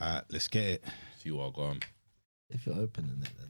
Let's get it. See what I got. If you're opening it, then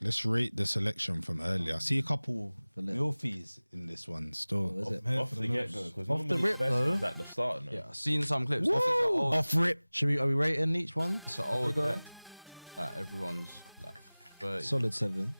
Let's rate the selection from earlier. I see a couple milfies in this one still. Off the get go, because off the rip though. At the start, no? Yeah, I've seen some clips. Off rip. Are we rating each one? It's an old guy. Everyone's like 30. Solid 7.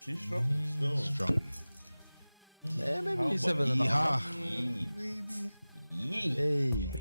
She's strong. Still Strong. Yeah, maybe 7.5. Maybe. Hey,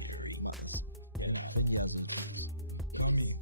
Matters. Think he has those boots. Gummy.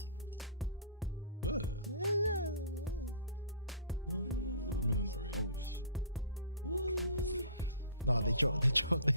Yeah. Oh shit. Nah, they dropped. Hold on.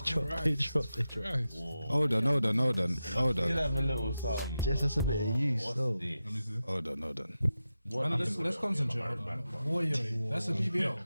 You'll have a little something. Just that's a bit of use, though. Hold on. Let's concentrate. BOYZ. That's a BBL.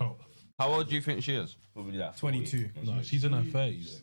How old do you think she is? Probably like 22. No, she's in her 30s.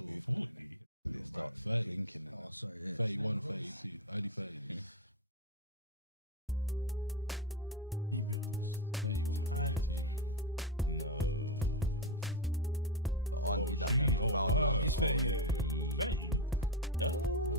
Start 30. blinking. Oh, sorry. Yeah. 31, 32, early 30s. BBLs. 31, 32. No. The auntie that never found love. He's 30. 30? Oh.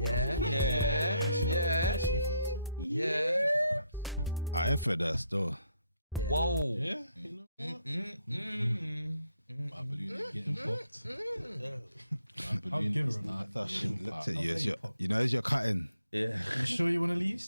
Yeah. I effort that still. Yeah. Whoa. Yeah? You know what? My balloon is getting popped. My balloon give is her a not I thought she getting looked popped. at you as as you're cutting. Yeah. You sure you want to leave?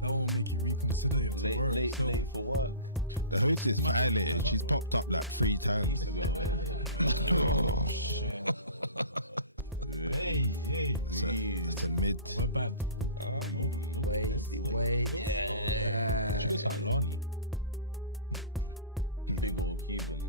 That won't make you reconsider your tomorrow. Late for work. The host is violated. She's popped up like 3 times. Used to go in. Oh, Shit. Hey. That's a mid. We're bad. Wait. Yeah. She looks like Lani. Big old Cuban.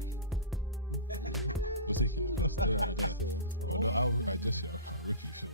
You're taking the best there. Oh, no, I'll rip you, so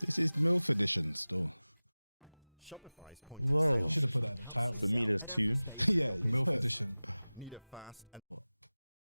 This is MILF edition still. Whoa. Should have put that in the title. For me, there's 2. Yeah, MILF edition.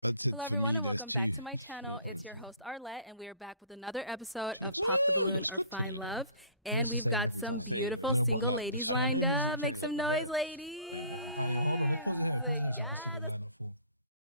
That's it. Hello For everyone, me, and there's welcome 2. back to my channel. It's your host Arlette, and we are back with another episode of looks Off good. the Balloon Looks or good Fine today, Love. Looks And the we've same got every some time. beautiful No, but single like, ladies I know lined usually up. Make changes some up the noise, hair. ladies. Hold on, let's pause it here so we can see the lineup for.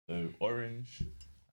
So orange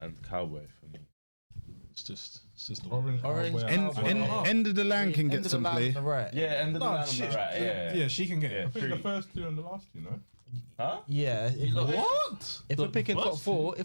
and cowboy for me. it's just orange. Orange. End of the line can get some play. Right. Yeah, and the line on the right. Yeah, she can get Yeah, it. three. first 2 and the last 2, no? Huh? Yeah. What? If we're picking top 4,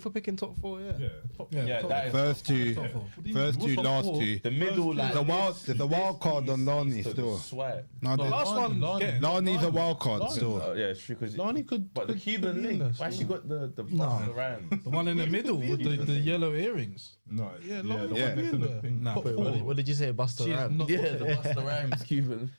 yeah. Yeah, top- that is First 2, top 4. first 2, last 2. the middle. Like There's a wild card on Lani still. Sweat. No, last one, get it. Lani's a wild card still. Oh yeah, it's true because. Lani could. But the Cuban link. Why she got the bust around? The one in the middle with the yellow earrings. No, yeah, the Yeah. one next to the pink. Nah. Wait, what did you say? Buster She is Rhymes? not. Yeah, the bust around is Cuban.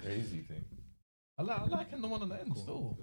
Crazy thing. I like the one on the end still.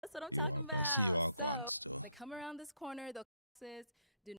That's what I'm You talking are about. gonna see you are going So, still. They come around this corner, the says, do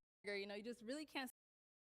not, you just really can't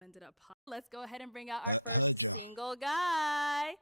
ended up hot. Let's go ahead and bring out our Heard first ya. single guy.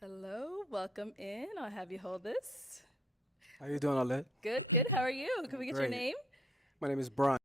Hello, welcome in. I'll have you hold this. How you doing, Arlette? Good. How are you? Can we get your Great. name? My name is Brian.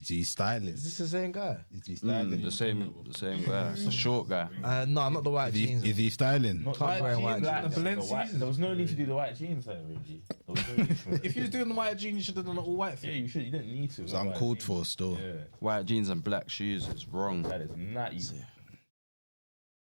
Is he styling? Is this the same guy? Is he styling? The same guy. The short guy. No, not the white jeans. Is he styling? Not Can't wear white like jeans. the Balenciagas. white- There was no need to do the white jeans, there, Reggie. There was no need for it. If you was doing the white jeans, you should have done the all white Yeah, thing. you should. You didn't need to. It's uncalled for still. Yeah, White jeans and black shoes. It's wrong. that is not you.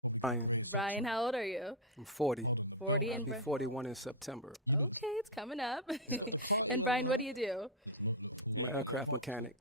Probably got Brian. grey socks. Brian, how old are you? I'm 40. Hold on, the 40 belt as and well. I'm 41 in September. You look. Okay, it's coming up. He's got the car. And Brian, what do you do? Does not look full. Yeah, you got no Aircraft box. mechanic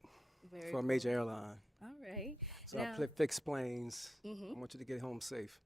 Very for a major airline. All right. So Now- I fix planes. Mhm. I want you to get home safe.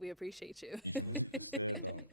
We appreciate you. You should have took the stair down.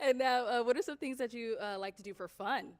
And now, what are some things that you like to do for fun?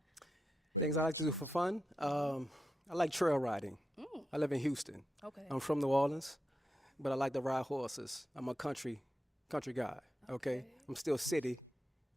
Things I like to do for fun. I like trail riding. I live in Houston. Okay. I'm from New Orleans, but I like to ride horses. I'm a country guy. Okay. I'm still city,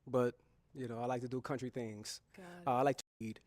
but I like to do country things. Got I like to read.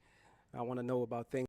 I want to know about things.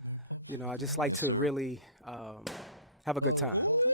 No pops. I just like Yes, to sir. really have a good time. What's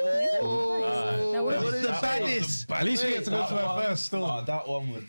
the baddest? At least we get to go to her first still. That one was.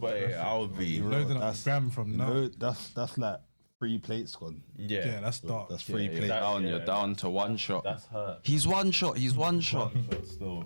But I would be. Loading up That's- gram from now. No, that's like 3 plates gone. Yeah, that's dark. That's 3 Yeah, plates. that- Down, yeah, you're down to one shot. That's her. He's one shot. He's one shot. One shot still.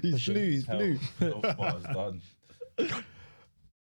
He's blue. He's Hell, blue. so far it's done.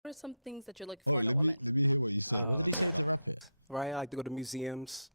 What are some things that you're looking Oh, for? in a let me woman? hear what you said. What did he say to rap it? Right? I like to go to museums.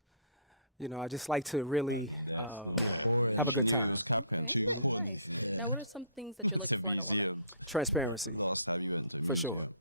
You know, I just like to really There still. Yeah, Boring. have a She good knew time. he was capping. too corny. Now, what are some things that you're It's a looking for? in a woman? museum. Transparency. Last time you went to a For sure. museum.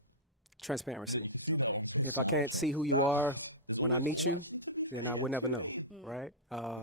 Transparency. You can see that one. If I can't see who you are, There's when I always meet you, actually, to be fair, then I yeah, would never know. 2-8. Right?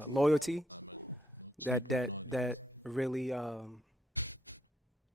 Loyalty. I mean, no, That 2.9. really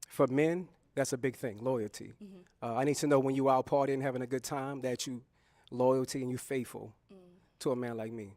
for men, that's a big thing. Loyalty. I need to know when you out partying, having a good time, that you loyalty and you faithful to a man like me.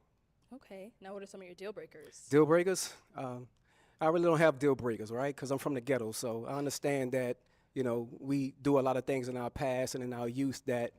Okay. Now, what are some of your deal breakers? Deal breakers? I really don't have deal breakers, right? Because I'm from the ghetto, so I understand that, you know, we do a lot of things in our past and in our youth that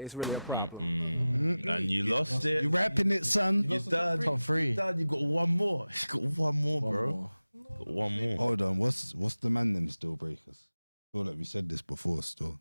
is really a problem. And you lost it. You rapping it, son? You done. Top three. Done. You got one more. You got one more, One bro. more. Got one more. Hold on, what's the man them still breakers? I feel like we said this before still.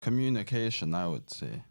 Communication, I would say.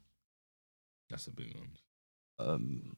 That's a big one.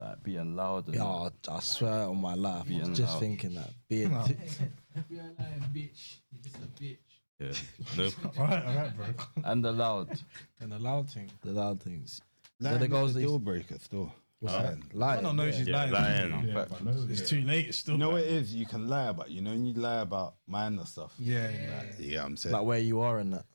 Like being loud. And Yeah, I swear on my life, I Being was just loud. thinking that. Being You're a lying bitch. You're just a bitch. Yeah. No. Alright, bro. and the loud. And the loud thing. the loud things. Lying the girls is a that deal breaker still. Lying. I don't know if she's Yeah, lying. lying. Yeah, but no, It's yeah. too late. It's still. You know what it is? You can lie about, you know, when you lie about minor stuff. Yeah. Yeah, I'm saying. Like where you are in that.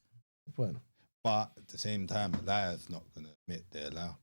Point. But at the same time, a liar's not going to admit they're lying.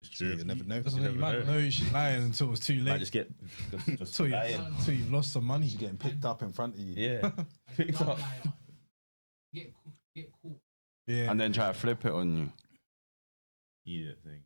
It's So true. you never know. Doesn't You mean you never might know. know she's lying until it's too Might late. just get just Till lying. you've lost some money. She's getting picked up in front of you. Yeah. Picked up. Get caught. Yeah. And then try to flip it on you. Yeah, thing.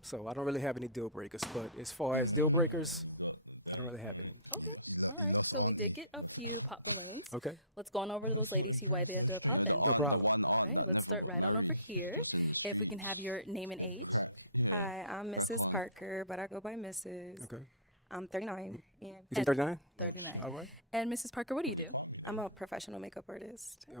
So I don't really have any deal breakers. But as far as deal breakers, You got the damn. really have on it. it. You lost So we auntie. did get a few pop balloons. okay. Let's go on over to those That's not ladies, see why they impressed, ended so up straight. You know, having the it. aunt, the one aunt Right, that let's never start got right on over married, here. just in the If we can streets. have your name and age. Crack. Yeah. Hi, I'm Crack Mrs. on. Parker, but I go by Mrs. Okay. I'm 39, and You say 39? Oh, 39. shit. All right. And Mrs. Parker, what do you do? Call me I'm now. a professional makeup artist. A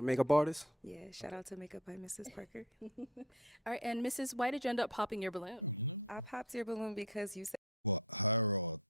makeup artist? Yeah, shout out to Makeup by Mrs. Parker. All right, and Mrs., why did you end up popping your balloon? You know? I popped your balloon because you said What, her or?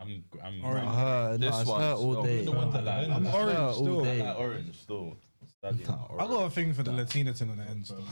I'm Orange. Her, This no, it's one, her all so- day. The ones that like. I'm It's orange her all still. day. Like orange still. Studying. I got a thing for the Latina thing on the end. Still.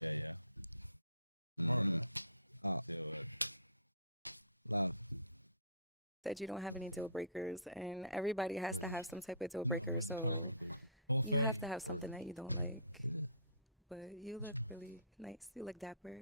Yeah, yeah. Mhm. Still, Love. that you don't have any deal breakers, and everybody has to have some type of deal breaker. So Whole you have 30. to have something that you don't like. Is it? But you look really nice. You look dapper.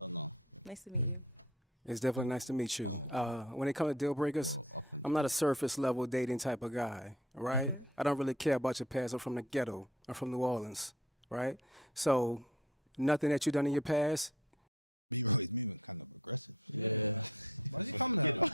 Don't know. Nice to meet you. It's definitely nice to meet you. Oh. When it comes to deal breakers, Well, up and I'm not a surface level dating type of guy, right? I don't really care about your past. I'm from the ghetto. I'm from New Orleans, right? So nothing that you done in your past. B-Roy is moving kind of aggressive. Yeah. Why's he coming out?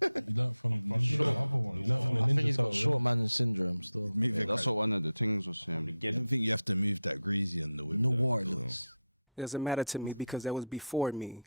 You learn from Ninja. the other one. You learn from the I think Ninja he's got Turtle, short man syndrome still. He's moving Yeah, that's kind what one of the things was I'm saying. I don't think you have to move that greasy on the whip. New though, Orleans. It doesn't matter to me because that was before me.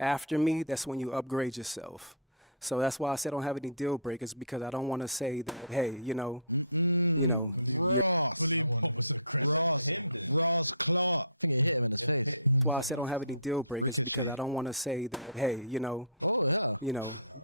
After me, that's when you upgrade yourself. So that's why I said I don't have any deal breakers, because I don't want to say that, hey, you know, you know, Ross. Believe Pop was aggressive. Ross. Him then. Ross Clark. I think it hit him in his face. that's why I said I don't have any deal breakers, Ricochet. because I don't want to say that, hey, you know, Oh yeah.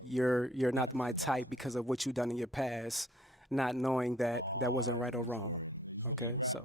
you're not my type because of what you done in your past, not knowing that that wasn't right or wrong. Okay, so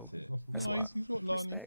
No, he's got Lani.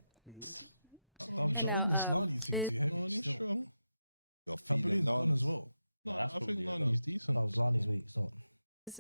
I'm sure now, on this Lani thing it- too heavy. Lani's still. strong. You're Her feeling balloon's gone Lani. as well. No, that's I think probably a Lani's lot. decent. Lani's week. So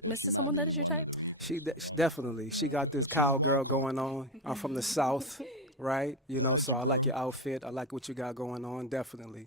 Yeah, she Mrs. might someone be that is your one type? of the weakest. She Lani. definitely. She got this She's cowgirl wild card. going on. I'm from the South, right? You I know, heard so you, I bro. like your outfit. I like what you got going on, definitely.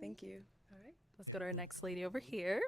Thank you. All right, let's go to our next lady over here.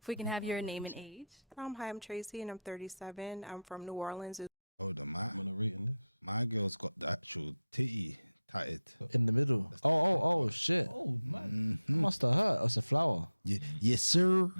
If we can have your name and age. Hi, I'm Tracy, and I'm 37. I'm from New Orleans. Hold on, I'm gonna rate in this. my girl's got the actual titty tatted. in the middle. Oh shit. Oh man. Must have hurt. That's a flower. Yes, sir.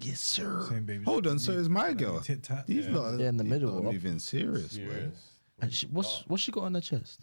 yes, sir. Same baby. Hold on, so is my girl. Tit tat. These lot, Yeah, in the these middle, lot are up. moving serious, bro. Serious. And what's she got on her chest?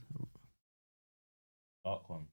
Dark one.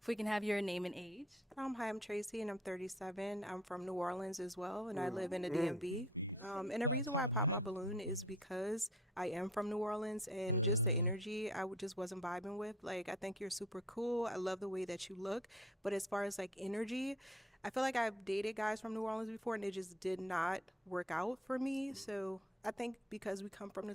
If we can have your name and age. Hi, I'm Tracy, and I'm 37. I'm from New Orleans as well, and I live in the DMV. Beast. And the That reason why I time popped my ahead. balloon is because I am from New Orleans, and just the energy just wasn't vibing with. Like, I think you're super cool. I love the way that you look, but as far as like energy, I feel like I've dated guys from New Orleans before, and it just did not work out for me. So I think because we come from the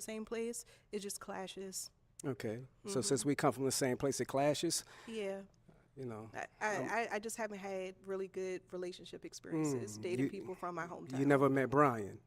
same place, it just clashes. Okay. So since we come from the same place, it clashes. Yeah. You know. I just haven't had really good relationship experiences dating people from my hometown. You never met Brian.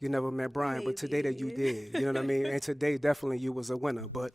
You never met Brian, but today that you did. You know what I mean? And today definitely you was a winner. But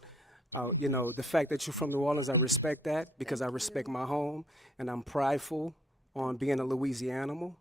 you know, the fact that you're from New Orleans, I respect that because I respect my home and I'm prideful on being a Louisianimal,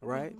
right?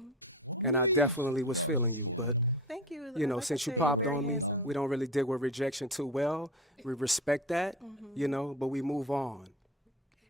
And I definitely was feeling you. But, thank you. you know, Like I since you said, popped you're on me, amazing. we don't really deal with rejection too well. We respect that, you know, but we move on.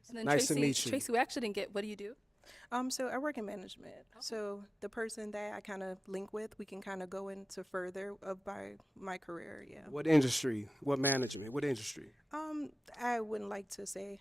And then Nice to Tracy, meet you. Tracy, we actually didn't get. What do you do? So I work in management. So the person that I kind of link with, we can kind of go into further of my career. Yeah. What industry? What management? What industry? I wouldn't like to say.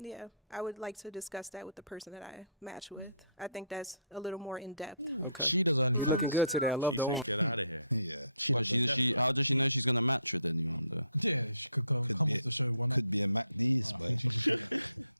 Yeah, I would like to discuss that with the person that I match with. I think that's a little more in depth. Okay. She does You're OnlyFans. looking good today. I love She the said, on. get out of here. Yeah. But how does she know she's gonna match with anyone though? Yeah, she could come Could off be, the show one could be a MacD's, I but think she's just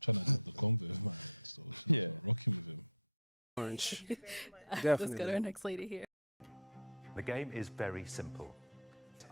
trying to have the convo with man. So she's Yeah. rocking with him. Orange. Let's go to Definitely. our next lady here. The game is very simple.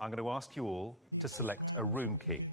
I'm going to ask you all to select a room key.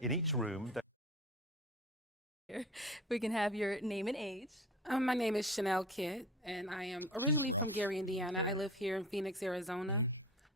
In each room, We can have your name and age. My name is Chanel Kidd, and I am originally from rough. Gary, Indiana. I live here in Phoenix, Arizona.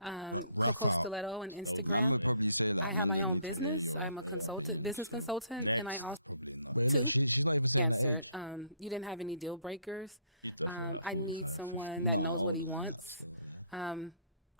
rough I post out. stiletto and Instagram. Man would probably say I like, have man my don't own need to hear business. your I'm a consultant, opinions, business so. consultant, and I Next. also probably not. Wait, look, she's not even saying Yes, that sir. age. You didn't have any deal breakers. You definitely like I 45, need 50. someone that No, knows what he older than that wants. still, yeah.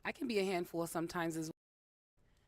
I can be a handful sometimes as well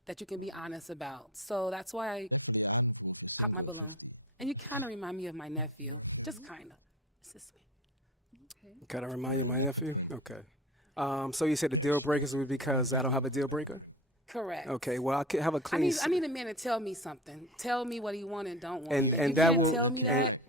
that you can be honest about. So that's why I, Definitely a handful if you're Pop my single at balloon. 50. and you kind of remind me of my nephew, just kind of. It's just me. Kind of remind you of my Wearing leopard nephew? print. Okay. So you said the deal breakers would be because I don't have a deal breaker? Correct. Okay, well, I could have a I clean... need, I need a man to tell me something. Tell me what he want and don't want. And- You and can't that tell will- me Looking that. right.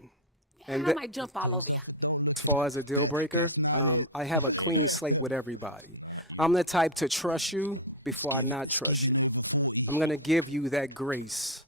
And I that- might jump all Tell you over. something, don't look As far as a deal That- breaker, that's not it. I have a clean ain't. slate with everybody. Not you. I'm the type to trust you before I not It's trust you. giving over 40. I'm going to give you that grace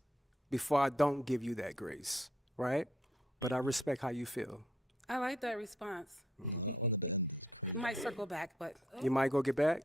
before I don't give you that grace, right? But I respect how you feel. I like that response. No, that one at the end is crazy. You might circle back, but You might go get back?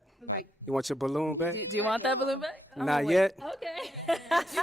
You want your balloon back? Do you want that balloon back? Not yet. Okay.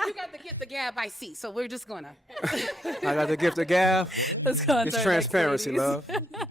you got to get the gab I see, so we're just gonna. I got to give the gab. Let's go on to It's our transparency, next ladies. love.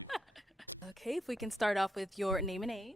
Okay, if we can start off with your name and age.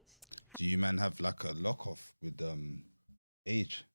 Do you man have like a lock off with age?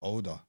Older.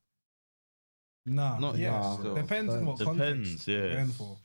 Nah, Not yes. yet, still. Depends on what Depends, context. yeah. Depends for.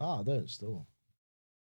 Ah, I don't still.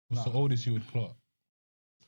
What's the oldest you would clock?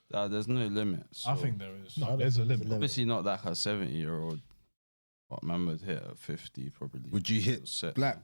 There's no limit. I so think there is. No, there's a limit. obviously not like a 70-year-old. What man would hit at 50 probably. Would you hit Set black?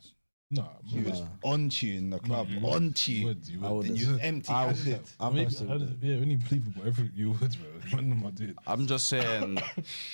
No, You was on to you in the club, you on would. to You you. would. You I would. would. Then you empty handed. I'm Maybe, personally- yeah, when you believe whatever you would, bro. When am I doing? I'm just saying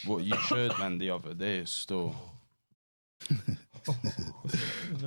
what you showed man the other day is still.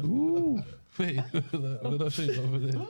Ooh. Wait, what did I say over there?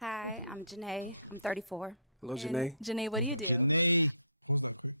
Hi, I'm Janae. I'm 34. Hello, And Janae. Janae, what do you do? Janae, Pause that quick.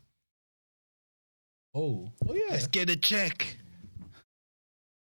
Oh yeah. let's get a check.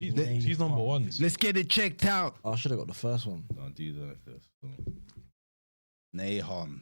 She's number one. Let's get it checked out. I should have got the first one. Don't do that first. Nahom.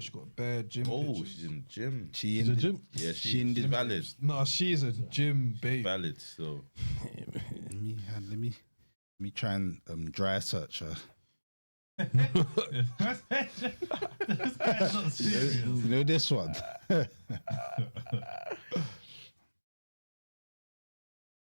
She got bad gym Oh, pictures. she's in the gym. She She's in a the gym. Yeah, She in the she's valid. No, she's a gym babe. Valid still. Let me try and dry search her. You know this one.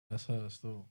That's her still.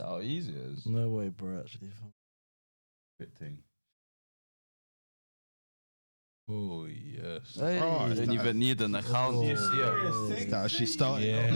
How easy it is. No way, bro, actually. Fit thing. Oh yes. Hey. Oh, You don't even need an account. You see her. Is that how she started? Yeah.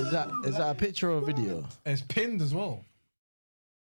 Is that a picture or a video? It's pinned as well.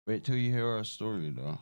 Wait till you hear her story though.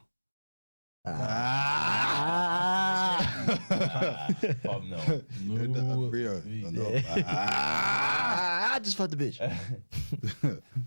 Thumbnail. No. Rio. way. No. I just found the bitch.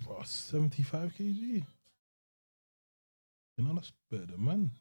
Oh, 75 kg. You know that's better than man.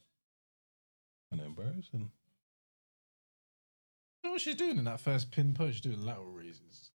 And embarrassing. You know what she's doing in that first pin push? She's doing lateral raises.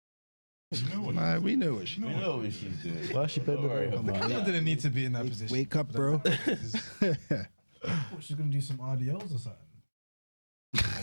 Nah, we know what she We know what she's doing. Why she played Don't worry the about I didn't need to be in that position. Wake up, bro. She's gonna do some RDLs or something.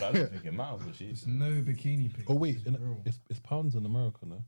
I don't think it matters what she's It's no bikini pics. Oh wait, Girl. it's pounds in America, no?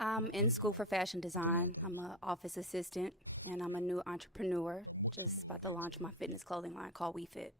I'm in school for fashion design. I'm an office assistant, and I'm a new entrepreneur. I'm watching Just more about to weights launch on my my fitness clothing line called WeFit.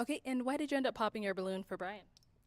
Okay, and why did you end up popping your balloon for Brian?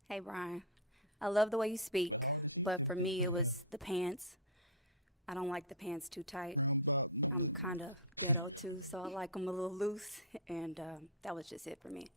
Hey, Brian. I love the way you speak, But how old is she? but for me, it was the pants. I don't like the pants too tight. Round about. I'm kind of ghetto too, so I like them a little loose, and that was just it for me.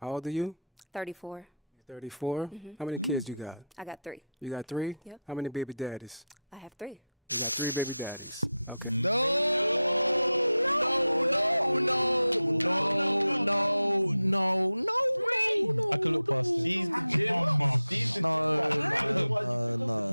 How old are you? 34. 34. Mhm. How many kids you got? I got 3. You got 3? Yep. How many baby daddies? I have 3. You got 3 baby daddies. Okay. No. I could look past it. She's the gym. She's the No.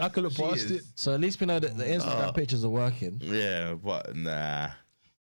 I could look past it. So at least we know that the Instagram pictures are working. Yeah, but nah.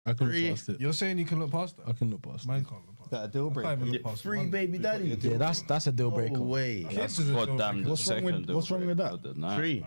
I can look past it. You're saying you can look past that? I can look past it. Mine can't look past That a deal I can't even breaker. look past Free one. baby daddy. Yeah, that's a deal breaker. way. Kids is a deal Goddamn, breaker. the What's wrong with- second what's wrong with that? Three.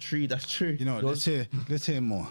Three, that's true. You know, let's hear more.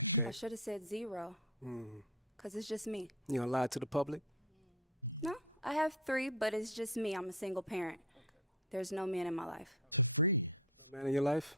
I should have said 0, because it's just me. You gonna lie to the public? No, I have 3, but it's just me. I'm a single parent. There's no man in my life. To free. Man in your life?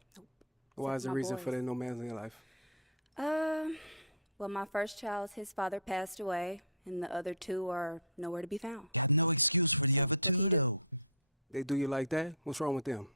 Why is the my reason for boys. there no man in your life? Well, my first child, his father passed away, and the other 2 are nowhere to be found. Got no excuse for the other 2 though. They do you like that? What's wrong with them?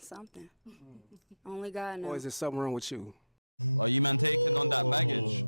Something. Only God knows. Or is there something wrong with you? Are you man taking on that baggage?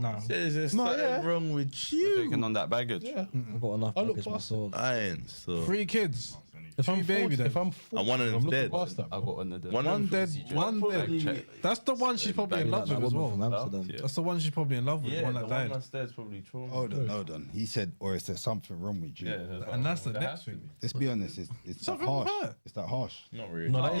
Nah. There's just something wrong with you. Taking on that baggage? Yeah. I've got enough I look baggage past myself. I ain't so. 3 kids. If I'm baby baby, then. if I'm And one of them's I'm dead. looking past that. I got another. One dead, one Probably- dead. That's the one she's probably in Like love that with as woman from well. Amsterdam. Yeah. That's the one she's probably in love with, Yeah, the one the that one died. that's dead's probably trauma. Hold on. He said, or is there something wrong with you? Yeah, And that's the there next has to thing. be. Let's be honest. It's that Something with harsh. her. It's that harsh. Not really. No, that is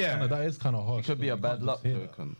Yeah. kinda, that is kind of harsh. It could be a You bad can't luck just hear that. token.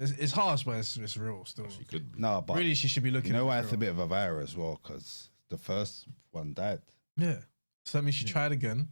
It's harsh, but it's real still. She could be. No, but Really, she should be looking. you know at why the it's a girl. bit of a virus as well? Because the first one died. Yeah. So that means she tried again.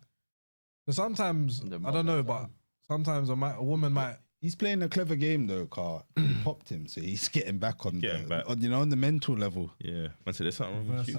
But sometimes And the I don't know, mother but sometimes a woman might. He's playing a clever game though, Car. He popped him, so he's getting back on Getting the back. on, on the mental level. Yeah. Man said there's something wrong with Reverse you.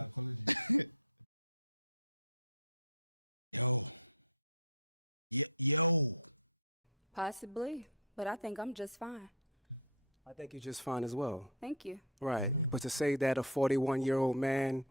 psychology. Yo. Possibly, but I think I'm just fine. I think you're just fine as well. Thank you. Right. But to say that a 41-year-old man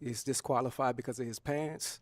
is disqualified because of his pants,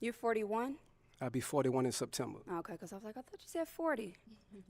You're 41? I'll be 41 in September. Okay, because I was like, I thought you said 40.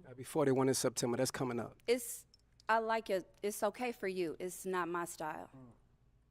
I'll be 41 in September. That's coming up. I like it. It's okay for you. It's not my style.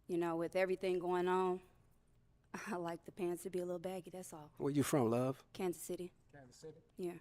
You know, with everything going on, I like the pants to be a little baggy, that's all. Where you from, love? Kansas City. Kansas City. Yeah.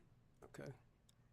Okay.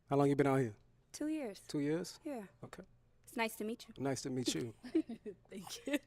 How long you been out here? 2 years. 2 years? Yeah. Okay. It's nice to meet you. Nice to meet you. Thank you.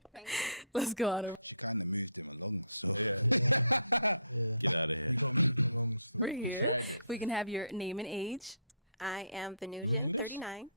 Let's go on. She kind of moved him along, so Yeah. Yeah. Get out of You here. got moved along still. We're here. tried it. If we can have your name and age. I am Reading Venusian, this? 39.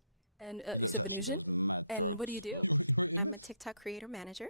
And He looks so like she Venusian. does mad And drugs. what do you do? so- You rating I'm a this? TikTok creator manager.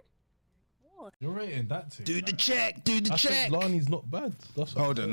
You're rating that too. do the check. Do the I check. said Lani's not bad. That's what Hold I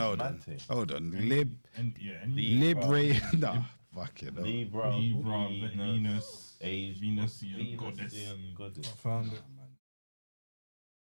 on. Lib Ray. Nah, fuck it. No. Libra, Venus, Venusian goddess. I found it.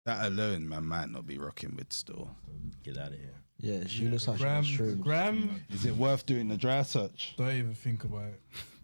That alone, man, might not be rocking with still. Get out of here. Yeah, she looks like she's on shrooms. Graham, Is it worth doing the dry search? don't even think about it.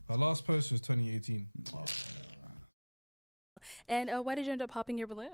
Our last post was 2018. And why did you end up popping your balloon?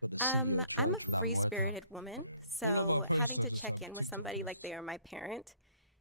But the I'm CEO a charge. free-spirited woman, so All of our posts having are to just check like in with TikTok somebody like posts. they are my parent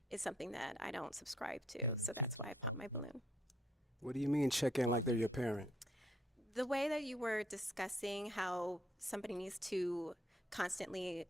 is something that I don't subscribe to. Yeah, the So that's why I TikTok popped my fuck. balloon. What do you mean check in like they're your parent? The way that you were discussing how somebody needs to constantly,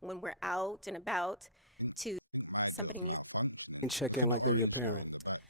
when we're out and about, I think my girl's something- malfunctioning. And check Look in at the like they're your orange girl parent. in the back.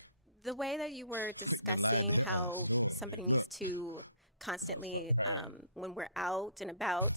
the way that you were think the line discussing hit her, how so, somebody look. needs to constantly, crying. when we're out and about,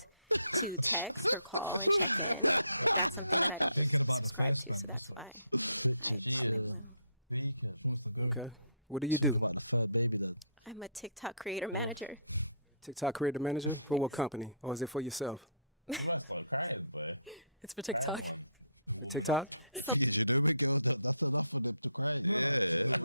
to text or call. And check in. That's something that I Thinking about the subscribe first to, man, so that's that's why. why. Richard, She is. Speaking. She wants to go. Okay. What do you Think do? about the third baby then. I'm a TikTok creator manager. TikTok creator manager? For what company? Or is it for yourself? You must start crying, boy. It's for Crying TikTok. one. TikTok? Because you know, girl, that's enough for them to cry. Yeah.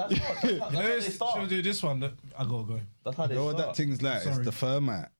She'll do this one. I gotta go. That's how You they know what start. that thing's like? Sorry. It's the format.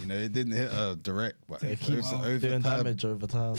You know, it didn't hit her direct, but It keeps over doing time. damage over time.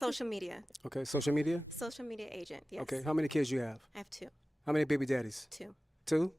Social media. Okay, social media? Social media agent, yes. Okay, how many kids you have? I have 2. How many baby daddies? 2. 2?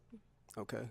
Okay.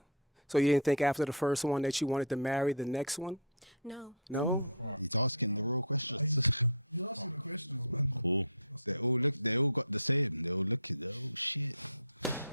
So you didn't think after the first one that you wanted to marry the next one? No. No? He's asking the real questions. You're asking the questions, man. Cool. They all got the same. They all look at oh shit.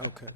Okay.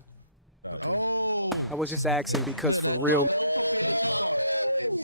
Oh, I was just asking because Look, for real.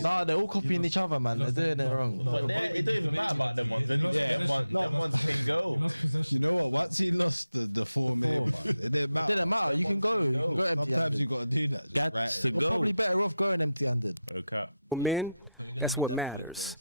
Nah, they're all copying each other, man. They're doing it wrong. But it don't even matter about them ones. Them ones can go. You know what? Once he lost the form, it didn't matter. It didn't matter. You can go. You can go empty-handed. Sometimes you got to do that. Got to You're go. probably better off going empty-handed. Okay. For men, that's what matters.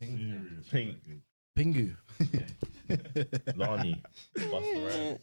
Pink. Pingu. Lonnie. Busta Rhymes.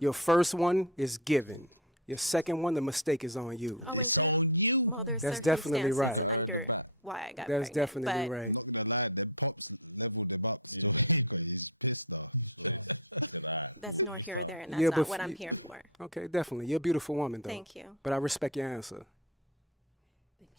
Your first one is given. Your second one, the mistake is on you. It's on you. Well, there's That's definitely circumstances right. You can earn the under back. why I got That's pregnant, definitely but right. I'm not gonna lie, them pops leveled him up still. He's pissed now. That's not here or there, and that's Yeah, not but what I'm here for. Okay, definitely. You're a beautiful woman, though. Thank you. But I respect your answer.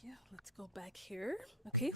Yeah, let's go back here. Okay.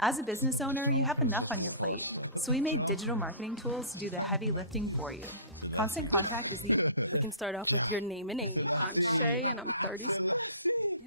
As a business owner, you have enough on your plate. So we made digital marketing tools do the heavy lifting for you. Constant Contact is the... You can start off with your name and age. Shay, and I'm 37.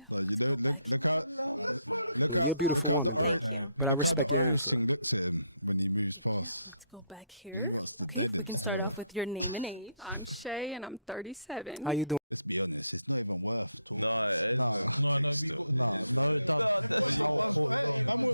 No, you know, look how the orange, But I look how the respect your orange answer. thing looks at him when he moves past. Let's go back here. He wants to Okay, dead you him. can start off with your name and age. I'm Shay, and I'm 37. How you doing? Let's be honest, it's not even worth talking. No, it is. No, we got No, it doesn't.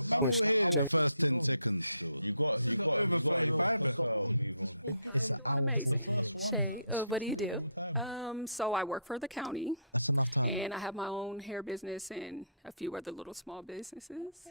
Man will hear in the first 10 seconds still. You got over 35 then. move on. It's an hour 40. Shay, what do you do? So I work for the county, That's enough time. and I have my own hair business and a few other little small businesses.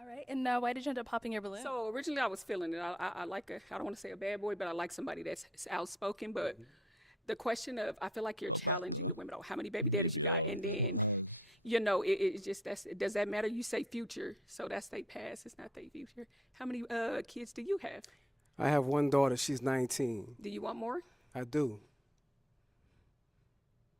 All right. And why did you end up popping your balloon? So originally I was feeling it. I like I don't want to say a bad boy, but I like somebody that's outspoken. But the question of, I feel like you're Not bad, challenging though. the women. How many baby daddies you got? And then, Hers. you know, it just, does that matter? You say future, so that's they past. It's not they future. How many kids do you have? I have one daughter. She's 19. Do you want more? I do.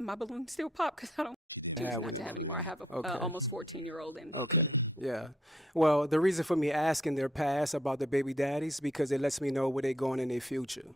My balloon still pop because I don't. She didn't Yeah, think want to that have through. anymore. I have a Okay. almost 14-year-old and Yeah. Well, the reason for me asking their past about the baby daddies because it lets me know where they're going in their future.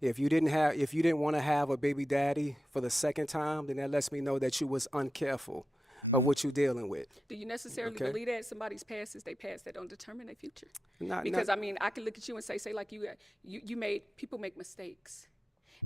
If you didn't want to have a baby daddy for the second time, then that lets me know that you was uncareful of what you're dealing with. do you necessarily Okay. believe that somebody's past is their past that don't determine their future? Not, Because I mean, I can look at you and say like you made people make mistakes,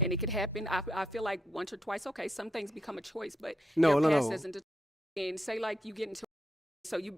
and it could happen. I feel like once or twice, okay, some things become a choice, but your past doesn't. And say like you get into, so you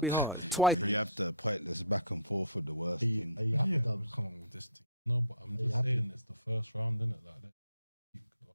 be hard. Twice. You have to pointless back and forth with the worst thing. Are you happy, Yeah, Dubs? come on with this thing. No, but I'm just happy? saying it's the first round, isn't it? Like that.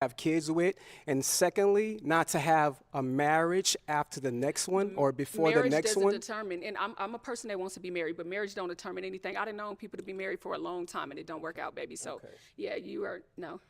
Have kids with, and secondly, not to have a marriage after the next one or before marriage the next doesn't one. determine. And I'm a person that wants to be married, but marriage don't determine anything. I done known people to be married for a long time and it don't work out, baby. So yeah, you are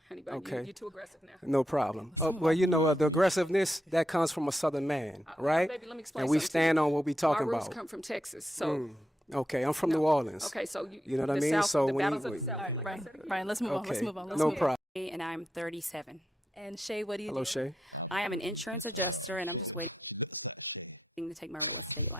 honey bun. Okay. You're too aggressive now. No problem. Well, you know, the aggressiveness that comes from a Southern man, right? Baby, let me explain And we something to stand you. on what we talking My roots about. come from Texas, so. Okay, I'm from New Orleans. Okay, so You know what I the mean? South, So the when battles you, of the South. Brian, let's move on. Let's okay, move on. Let's no move on. problem. And I'm 37. And Shay, what do you Hello, do? Shay. I am an insurance adjuster, and I'm just waiting She looks like Shay. to take my real estate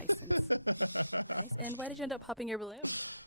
license. And why did you end up popping your balloon?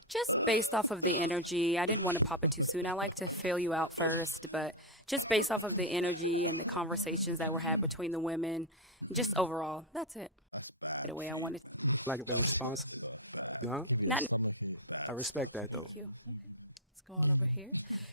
Just based off of the energy. I didn't want to pop it too soon. I like to fill you out first, but just based off of the energy and the conversations that were had between the women, just overall, that's it. That's bad. The way I wanted. Like that response. Bad. Huh? Give you a Not- stomach ache. Bad. I respect that though. Let's go on over here.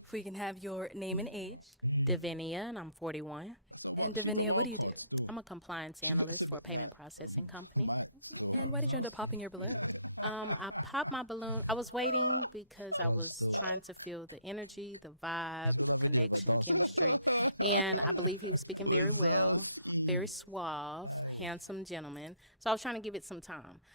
If we can have your name and age. Davinia, and I'm 41. That's a what? She's Davinia, the what do wild you card still. I'm a compliance She looks analyst a for a bit payment like processing company. Mike still. Why did you end up popping your balloon? I popped my balloon. I was waiting because I Does was still. trying to feel the energy, the He's vibe. got that video about dancing. And I believe he was speaking very well, Wazowski. very suave, handsome gentleman. So I was trying to give it some time,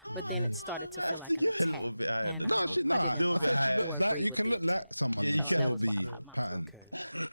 but then it started to I feel have to like get a little bit higher. than No, that. she nah. Little I bit think she higher. looks like you can look like someone Yeah, you and still can. be patterned.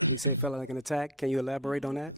You say felt like an attack. Can you elaborate on that?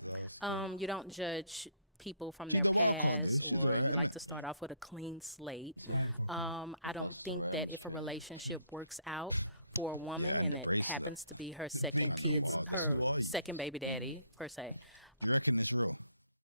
you don't judge people from She's their the wild card, past though. She's would alright, like innit? to start off with a clean slate. a I don't Busta think that Rhymes if a shit. relationship works out for a woman Yeah, and the it bracelet. happens to be her The second, big keys. Wow, that's who are you? second baby daddy per se. Do you reckon it's real?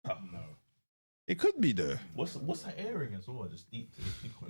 No. It could be though. What's her earring as well? Just deep to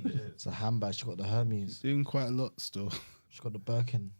the It's a handbag. She got the Hermes. Doing quite a lot still. She got the Birkin.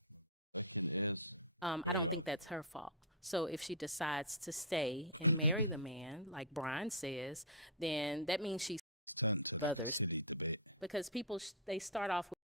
Birkin ears. I don't think that's her fault. So if she decides to stay and marry the man, like Brian says, then that means she's It's turned to like a brothers. silly debate. Because people they start off with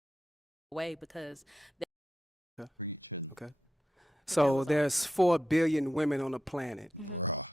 way because they Preaching. Okay. So there's 4 billion women on the planet. Bruh.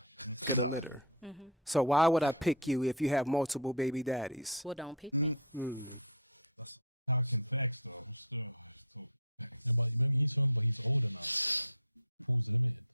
In the litter. So why would I pick you if you have multiple baby daddies? well don't pick me. That's talking facts, though. Still, yeah, but maybe he's older now. Pool's limited.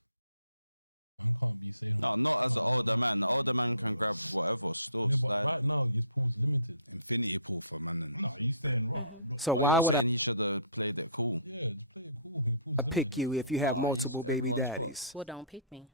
I can't be saying. No, not as an older man. The older man can grab whatever. Still, Yeah, but slide. right now his pool's limited. Infinity pool for man. And No, he's saying wrong. So Oh, why you're would saying I he should have played it cool. Yeah, just play it cool. He pool's I pick you if you have Nah, he's multiple baby everyone's fault. daddies? Well don't pick me.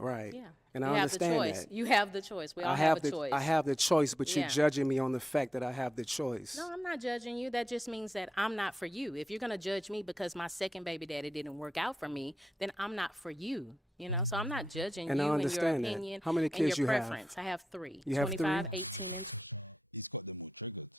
Right. Yeah. And you I have the understand choice. that. You have the choice. We all I have have a the choice. I have the choice, but Yeah. you're judging me on the fact that I have the choice. No, I'm not judging you. That just means that I'm not for you. If you're gonna judge me because my second baby daddy didn't work out for me, then I'm not for you. You know, so I'm not judging And I you and your understand that. opinion How many and kids your you have? preference. I have 3. You have 25, 3? 18. he's got them all triggered.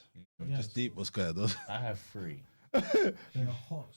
Just deep what's going on. I have 3.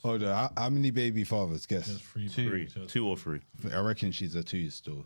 Hold on. How many baby fathers? Guess. 3. 2 or 3. I reckon she's a 2 still.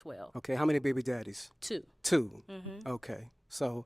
12. Okay, how many baby daddies? 2. 2. Okay. So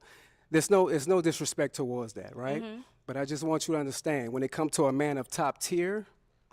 it's no disrespect towards that, right? But I just want you to understand when it comes to a man of top tier,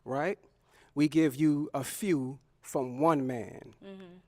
right? We give you a few from one man.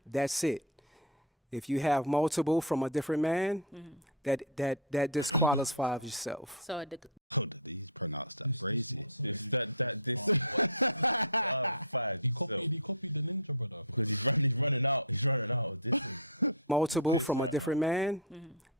That's it. If you have multiple from a different man, that disqualifies yourself. So it Hold on, he's pronounced that brazy. He copied the Ninja Brother. Because he's running out. He's running out of this. Multiple Piss from a right different now. man,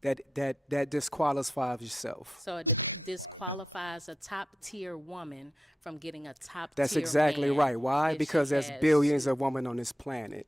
that disqualifies yourself. So it disqualifies a top tier woman from getting a top That's tier exactly man right. Why? if she Because there's has- billions of women on this planet.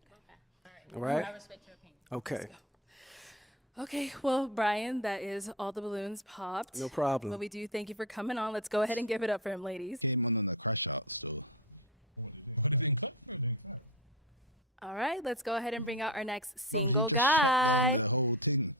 All right? I respect your opinion. Okay. Okay, well, Brian, that is all the balloons popped. No problem. But we do thank you for coming on. Let's go ahead and give it up for him, ladies. Came on a crash out still. What did they clap for? All right, let's go ahead and bring out our next Bro, he single just shut guy. down the whole thing.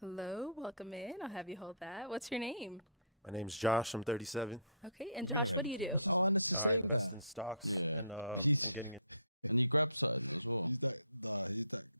Hello, welcome in. I'll have you hold that. What's your name? My name's Josh. I'm 37. Okay, and Josh, what do you do? Oh, and it's the same guy. invest in stocks Yeah. and, He's- getting it. And he grabbed something as well. He's that.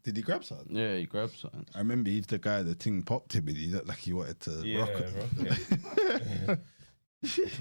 Did he grab something? Yeah, he grabbed something. I remember he's the guy the thing popped him and he looked like he wanted to rock it.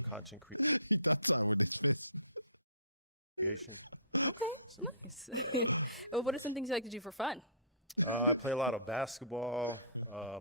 Content creation. He done something with his fist. Nice. Well, what are some things you like to do for fun? I play a lot of basketball,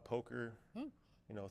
poker,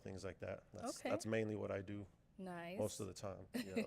things like that. Okay. That's mainly what I do. Nice. Most of the time. Yeah.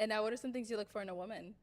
And now, what are some things you look for in a woman?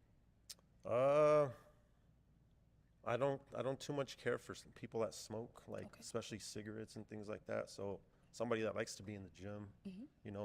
I don't too much care for some people that smoke, like especially cigarettes and things like that. So somebody that likes to be in the gym,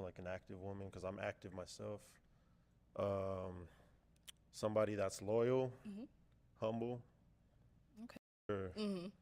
like an active woman, because I'm active myself. Somebody that's loyal, humble. Okay. Do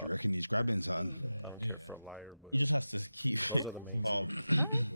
you reckon he's grabbing something? I don't care for a liar, but He just has to keep those it are the main calm.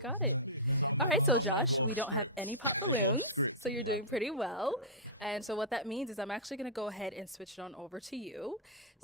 Got it. All right, so Josh, we don't have any pop They go off balloons, script so and you're doing rap it. pretty well. And so what that means is I'm actually going to go ahead and switch it on over to you.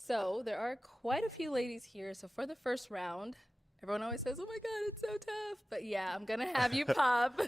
So there are quite a few ladies here. So for the first round, everyone always says, oh my God, it's so tough. But yeah, I'm going to have you pop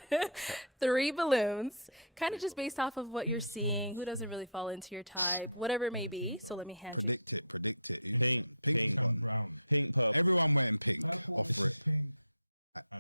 3 balloons, kind of just based off of what you're seeing, who doesn't really fall into your type, whatever it may be. So let me hand you. Predict it. Pink, Pink's one. Brown. Pink, purple. Everyone wearing pink. Offer it. Pink.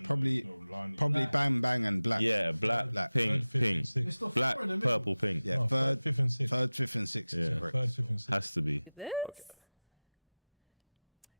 Probably bang bang and black. Yeah, black, pink, pink. It's the Black, four in the middle. purple, pink. Yeah, No, third, fifth, and sixth. Third, fifth, and sixth. is Yeah. correct. Third, fifth, and sixth. Has to be. This.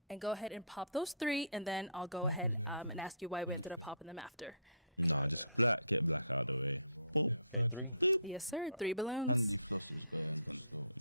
And go ahead and pop those 3, and then I'll go ahead and ask you why we ended up popping them after. Nah, just black. Get black out of the way. Boop. Yes, sir. 3 balloons. Handy floss is going.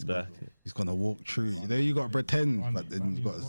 Black. He's gonna walk through. You know, you got to pretend, but then you got to.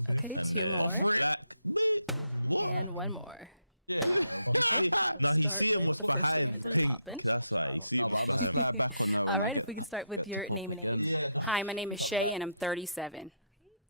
Okay, And 2 then more. black. Beep. What? And 1 more. Yeah. No, he seeing what's behind pink. That's why he seeing No, but what's I must behind. fly back on that when I Alright, get if we can start with get to your pop name and again. age. Hi, my name is Shay, and I'm 37.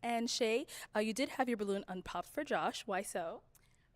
And Shay, you did have your balloon unpopped for Josh. Why so?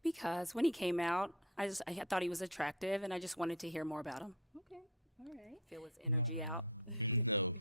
Because when he came out, I thought he was attractive, and I just wanted to hear more about him. Okay, all right. Feel his energy out. No.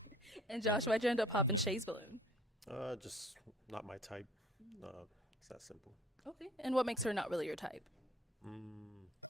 And Josh, Never. why'd you end up popping Never. Shay's balloon? Just not my type. It's that simple. Okay. And what makes her not really your type?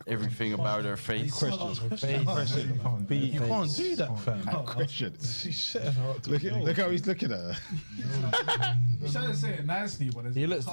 Everything about her face. Questions. You can't do that, fam. Questions. She's setting her up to Look how he's looking at her. He's trying to say it nicely, but He looks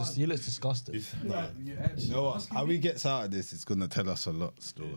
disgusted. You know what? How he gets out of this is gonna tell us a lot still.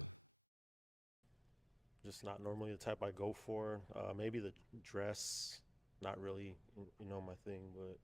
Just not normally the type I go for. Maybe the dress, not really, my thing. But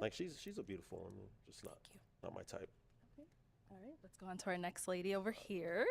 like she's a beautiful woman, just not my type. All right, let's go on to our next lady over here.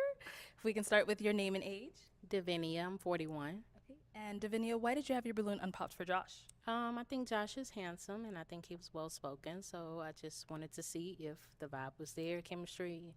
If we can start with your name and age. Davinia, I'm 41. Okay. And Davinia, why did you have your balloon unpopped for Josh? I think Josh is handsome, and I think he was well spoken. So I just wanted to see if the vibe was there, chemistry,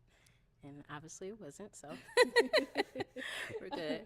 and obviously it wasn't. So we're good.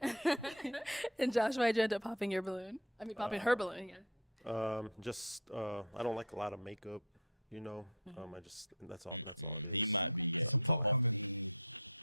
And Josh, why'd you end up popping your balloon? I mean, popping her balloon. Yeah. I don't like a lot of makeup. That's all. He might be getting a pop comment.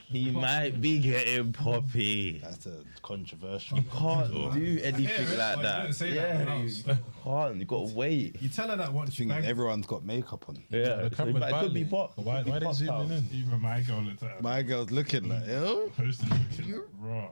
He might be getting poppy. That's a controversial. You can't do anything like but that. don't say Yeah, that you can't. You gotta wait. You tell her that once. I think everyone's got makeup on. Yeah, The so it camera's could be badly. pop. Why they zooming in? Even my girl looked at her. My girl's looking like, yo. Posted looking like, raw.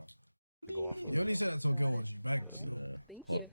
You only said that to a girl once you bagged. Still.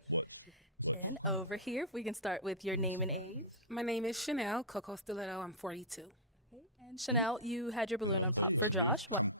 Watch. And over here, if we can start with your name and age. My name is Chanel Coco Stiletto. I'm 42. And Chanel, you had your balloon unpopped for Josh. Come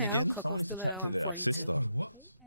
again. Someone needs to chat to their sister,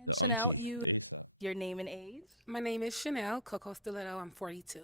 the Chanel, auntie, you- ASAP. Your name and age. My name is Chanel Coco Stiletto. I'm 42.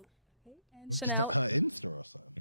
And Is Chanel, that her Insta or something?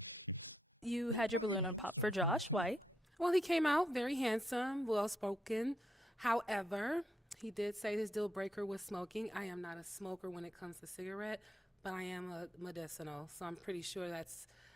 you had your balloon unpopped for Josh. Why? Well, he came out very handsome, well spoken. However, he did say his deal breaker was smoking. I am not a smoker when it comes to cigarette, but I am a medicinal. So I'm pretty sure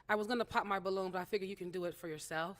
I was going to pop my balloon, but I figured you can do it for yourself.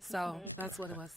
So that's what it was.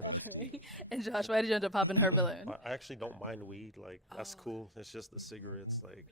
Thirsty. And Josh, why did you end up popping her balloon? I actually don't mind weed. Like that's cool. It's just the cigarettes. Like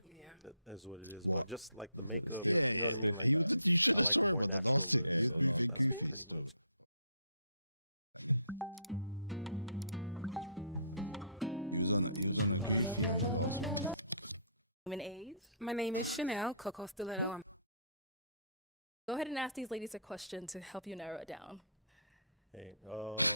that is what it is. What? But just like the makeup. Yeah. You should have saw him on the last thing. He was moving goofy still. He was on a goofy on the last one. Name and age. My name is Chanel Coco Stiletto. Go ahead and ask these ladies a question to help you narrow it down. Hey,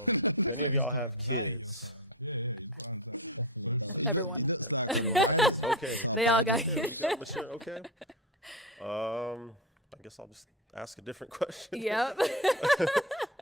He's y'all got have anxiety or kids. something. Yeah, he's got anxiety. He looks like a Biden. Okay. That's how They all Biden got looks. Yeah, but sure, okay. I guess I'll just ask a different question. Yep.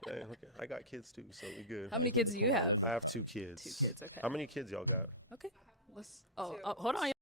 Yeah, okay. I got kids too, so we good. How many kids do you have? I have 2 kids. 2 kids, okay. How many kids y'all got? Okay. Hold on.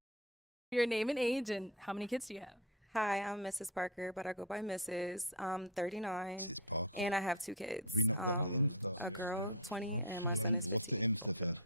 Your name and age and how many kids do you have? Hi, I'm Mrs. Parker, but I go by Mrs. I'm 39. Mrs. Parker. And I have 2 kids. We not got the Insta. A girl, 20, and my son is 15. What's the Insta then?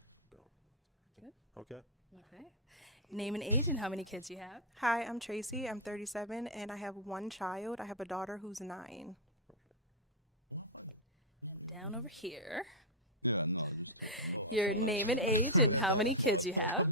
Okay. Okay. Name and age and how many kids you have? Hi, I'm Tracy. I'm 37, and I have 1 child. I have a daughter who's 9. Down over here. Yeah, no, just take them. Your name and age and how many kids you have?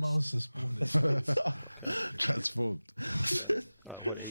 Transformed. What age?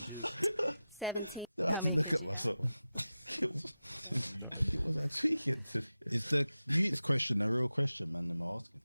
17. I have to look at myself. What was I tweaking to? Is the youth question a real question, man? I'm asking.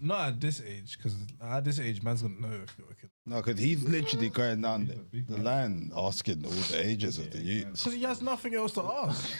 Not at this age, because at this age, man's gonna know if you're a kid. No, because he's literally going down the line asking all the ages of the youths. So he has nothing else to ask.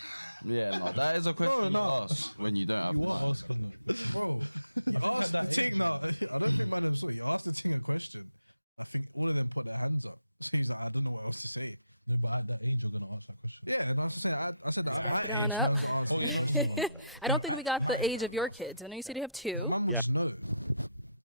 Yeah, no, that is a question you ask when you don't have You time. are asking them. Bro, you asked the ting now. I don't think man saw. You asked the ting a question. I think all of them put their hands up. So he's like, I don't know what else to say. No, but at that age, you're gonna ask that question. Yeah, and I was saying, I said that at my age, Anna. man's gonna answer. Oh, you know, the no. I don't think we got my the age of your kids. I know you said you have 2. Man will just know.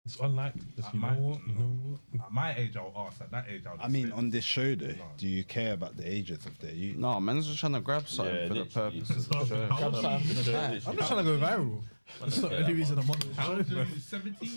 It's unlikely. You know what? You know what? At my age, I'll ask. At that age, I'll just I mean, say, on this show, though, do you care about the ages of their youth? No, man's just trying to grab something for the purpose of the show. I'm just trying to go viral. That's not the only reason I'm on the show. 17?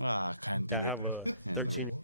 Ah, I can't do I it. have a Can't do 13. it.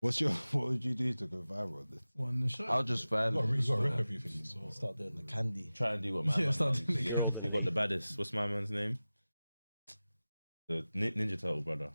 What would you do to go viral? On the show. I'll just violently. You got to rip everything. So. Start doing the candy. Try and do what my man does. You got the baddest. What's my man's name? The Ninja Turtle brother.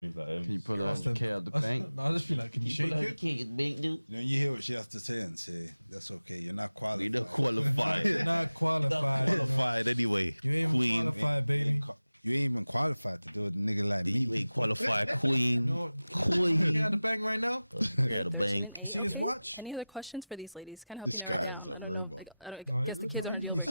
He's like, Can you pull 100K out the bank? I just feel like, can you shake it? You know, you hear what she has to say and say, that's okay. You're not qualified. You're not qualified. You're not qualified. Qualified anyway. You ain't Queen. qualified, baby. You ain't even qualified to do with a nigga like me. You ain't qualified, queen. Queen. You at the bank right now? Yeah, the bank. You see this watch? Any other questions for these ladies? Kind of This helping guy out. is a I don't know. robot. Like, I guess the kids aren't deal breaker,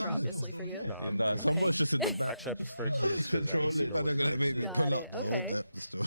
obviously, for you. Nah, someone's just in the back. Control it. They're gonna make me pull up the whole okay. depth store.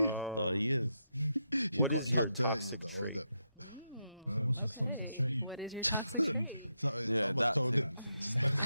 No, he is. You got that dirty the whole depth. Okay. What is your toxic trait? Yeah, that thing.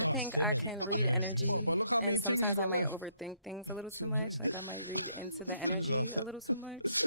I think I can read energy. But look how many and things you got sometimes left. I might overthink things a little too much. Like I might read into the energy a little too much,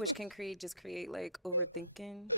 which can create like overthinking.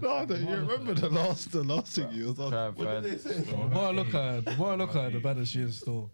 No, you remember the last thing you was on. The more I look at her, the better she is still.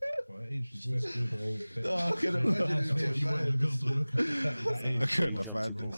I couldn't find it.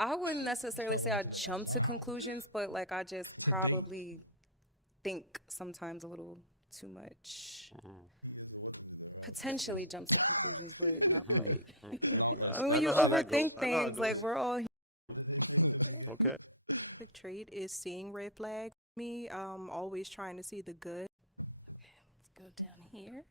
I wouldn't necessarily say I jump to conclusions, but like I just To date. probably think sometimes a little too much. He is a what in the round. Potentially jump to conclusions. No, it's When you overthink things, like we're all. What did they say to me again? The trait is seeing red flags. Me, always trying to see the good. Let's go down here.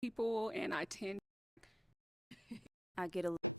People, and I tend. I get a little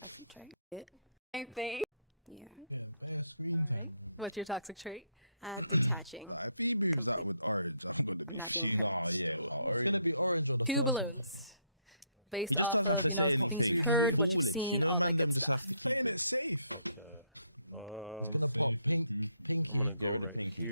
Same thing. yeah. Yeah, bad screen time. What's your toxic trait? Detaching. Like, if he moves out with orange, I'm gonna be fuming. Nah, yeah. It's gonna be orange or the Two first one. balloons. Based He just off doesn't have of, to you say know, what anything you've heard, what you've foolish. seen, You know, all man, the them good just stuff. have to keep Playing it. it safe. He's gonna pop pinky. Get rid of Pinky.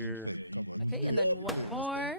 Come on. Okay, and then one more.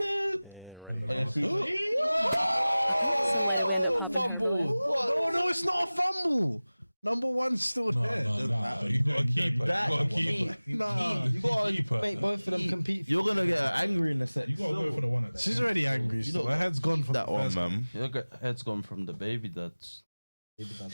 Oh, fumble! What? No, it's not a fumble. Number one's still there. No, you got to keep it. That You got to keep keep. it. Nah. You gotta Keep it. make both of them compete. You're gonna get angry in a sec. You got to go for the one at the She's end. already angry. Still. Her head's gone from That the one, first man. Your head's gone from the baby that's.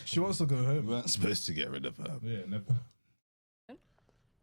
She wants to go We home. weren't supposed to get rid of her. Yeah, never.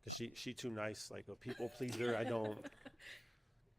Cause she too nice, like a people pleaser. I don't,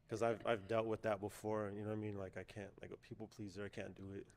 cause I've dealt with that before. You know what I mean? Like I can't, like a people pleaser. I can't do it.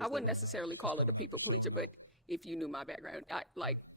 I wouldn't necessarily She's call it a coming out people Michelle pleaser, now. but if you knew my background,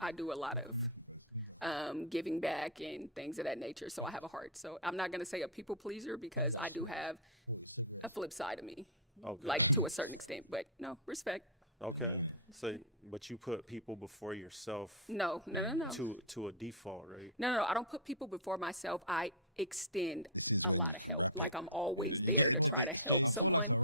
I do a lot of giving back and things of that nature. So I have a heart. So I'm not gonna say a people pleaser because I do have 40 a cigarettes. flip side of me, Okay. like to a certain extent. But no, respect. Okay. So, but you put people before yourself. No. To a default, right? No. I don't put people before myself. I extend. This is a when lot you of can help. rap it. Like I'm always You there get to into try the to help exchange. I feel like a someone,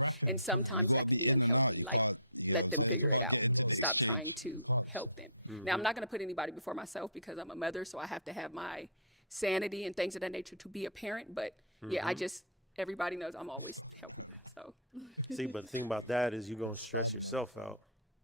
rapping. and sometimes You gotta that be in and out. You like, can't. You know what I'm let saying? them You can't figure get it into out. the Stop trying exchange. to help them. Now I'm not going to put anybody before myself because I'm a mother, so I have to have my sanity and things of that nature to be a parent. But yeah, I just everybody knows I'm always helping. So See, but the thing about that is you're gonna stress yourself out,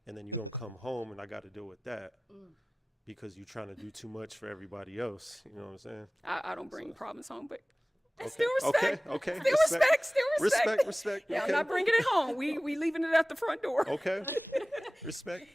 and then you're gonna come home, and I got to deal with that because you're trying to do too much for everybody else. You know what I'm saying? I don't bring problems home, but Okay. still respect. Okay. Still respect. Respect. Yeah, okay. I'm not bringing it home. We leaving it at the front door. Okay. Respect.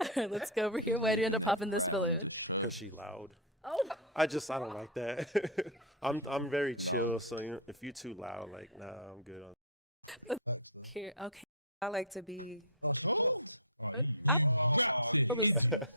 All right, let's go over here. Why do you end up popping this balloon? Cause she loud. Oh. I don't like that. I'm very chill, so you know, if you're too loud, like nah, I'm good on. Facts, though. Here, okay. I like to be. Oh, she popped. Oh, you wrapped it, idiot.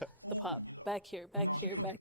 Back here. Back.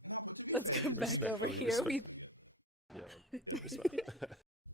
No, but to be Let's fair, go he's back goofy. over I'm not here. supposed We- to get that. Yeah, respect.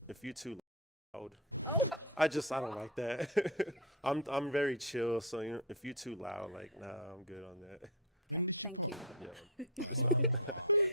If you're too loud, I don't like that. I'm very chill, so you know, if you're too loud, like nah, I'm good on that. When did she pop? Yeah.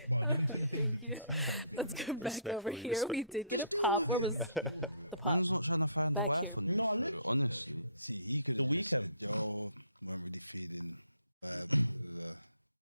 But them two things you can see them. Let's go back over Respectfully, here. We did get a deal pop. with What it. was the pop? Man's not trying to find the Back wife here. on No, this show, honestly. See, he could The have weekend. said, yo, weren't really feeling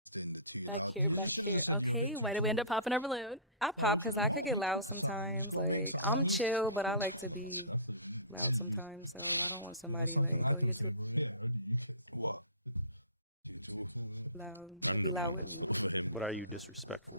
staying the too Back loud. here, You back should have here. just said you're a Okay, bit too why did we end tall. up popping our balloon? I pop because I could get loud Something. You sometimes. just gotta make like, something I'm happen. chill, but I like to be That's loud a sometimes. So I don't want Yeah, somebody. that's something like, I can going say, to- bro. Yeah, only you get What? Too too. Random Loud. ones for him. But are you disrespectful?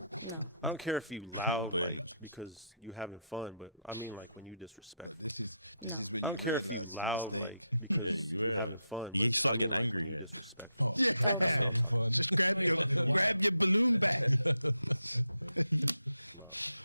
I don't care if you loud But like, because you having fun, but I mean like when you disrespect. This is when I you don't care if realize you your loud mistake. like because Yeah, you having realize. fun. You start getting angry here. Disrespectful. Yeah, just grab your balloon back.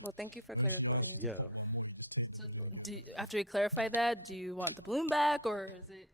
Well, thank you for When she asks you to Yeah. pop one more, you just take the balloon and give Do it you, back. after you clarify that, do you want the balloon back or is it?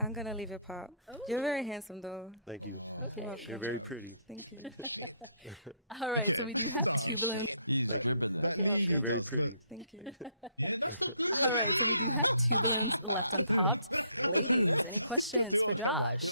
I'm gonna leave it pop. You're very handsome though. Thank you. You're You're very pretty. Thank you. Shit. All right, so we do have Nah, two balloons. shit. He's dribbling. That lady does. Look. Thank you. Yeah, that's the good All right, so we have two balloons left and popped. Any questions for Josh?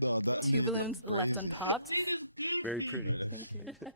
No, that Two lady balloons is left crazy. and popped. Very pretty.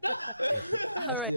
All right.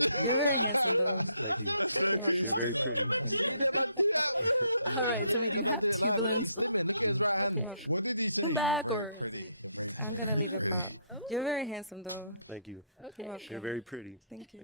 That's so acoustic. See the man do that. Yeah, the man do it live. Look, he's stimming. Look at his right hand. What did he say? You're Back very or- pretty. You're very I'm gonna leave it pretty. pop. You're very handsome though. Thank you. Okay. You're welcome. You're very pretty. Thank you.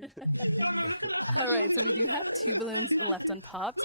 All right, so we have two balloons left and popped.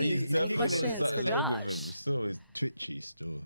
He's definitely giggling. got something wrong with him. Still, he's Twitchy still.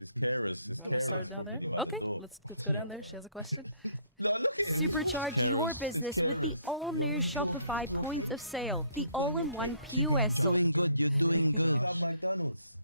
his carers probably by the Okay, door. let's go down there. She has a question. No, look at him. Supercharge your business with the all-new Shopify point of sale, the all-in-one POS. Doing good. You're doing good. McDonald's.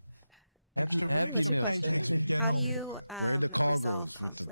Happy Extra meal. pancakes when you get home. Where are the cargoes with the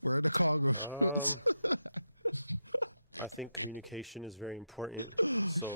Where are the cargoes? I think communication is very important. So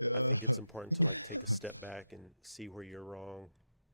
I think it's important to like, take a step back and see where you're wrong,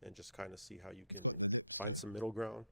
and just kind of see how you can He's got the lips find though. some middle ground.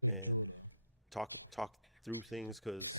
Big and jaw though. Talk through things because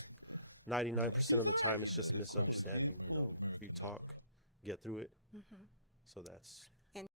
99% of the time it's just misunderstanding. You talk, get through it. So that's.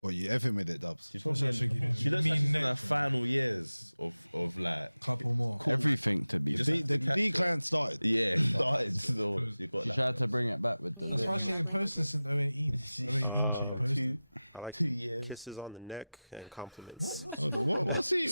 Or you effing with it, Dubs? She looks like she's in her final years of like Couple more. Everything to be. The decline started. Yeah, started. So you got She that. tried to bring it back with the That's why lips. she ain't posted since 018. 018 she ain't posted. I like 2 years. kisses on the neck and compliments. Hold on, what's he?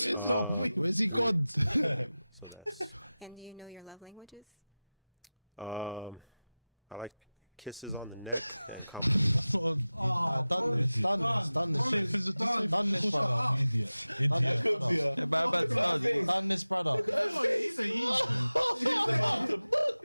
Where's he gone? So that's. And do you know your love languages? I like kisses on the neck and compliments. Done this, brother. Idiot. Done this, brother.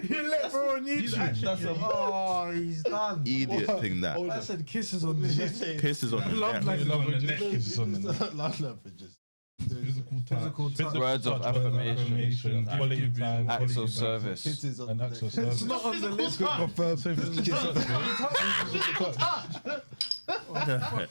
You let bro on YouTube. Oh, he's done. Idiot thing that. I said kisses on the neck. Kisses on the Love neck. languages. Love languages. Physical touch. Words of affirmation. Quality time. Acts of service. And acts of It's service. not on the list.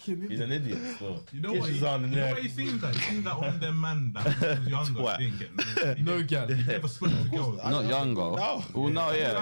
He's an idiot. Still. You know what? Kisses on the You know neck. what he seems like? He seems like one of them man that when he was younger Twat. didn't get No gal. He never spoke to girls. Not younger. No. Well, no, yeah.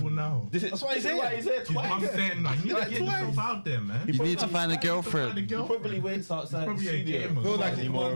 Well, now. That's why he's here. I'm saying, like, you need to get yourself out there, man. You need to find a girlfriend. He probably waits outside the Probably a studio. gamer.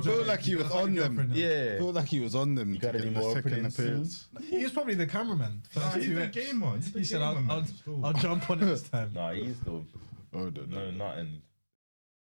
Feel like he was on them. Yeah. Feel like he was on them. got to any get the more second openings appearance. He was probably the cameraman. He's the gamer. He's the He said, gamer, man. I'll jump on it this time. Nah, he's still. Hold on. No, nothing.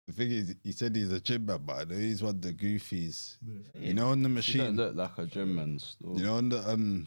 The thing is, he said he's a gym man, but I know he's one of the goofies. You know, on the You don't machine. look like a gym man still. You know, on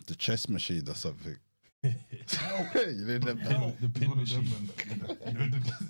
the chess machine or something. You know them. The pin machine.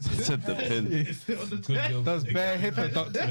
Said the pin. Does bare hip abductor.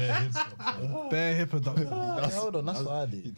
Bare hip abductor. Hold on, that's what I do. He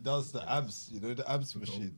does the abs. You know the abs machine.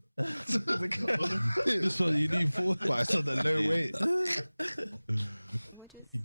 This one you need for. But it's on the low weight. He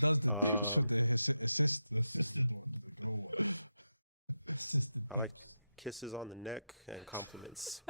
does the dips for the assist. The assisted one, the girl one. Assisted I like kisses on the neck and compliments.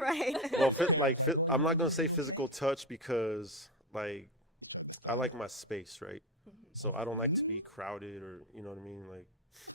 Right. Well, I'm not gonna say physical touch because like He's trying to I stand. like my space, right? So I don't like to be crowded or you know what I mean, like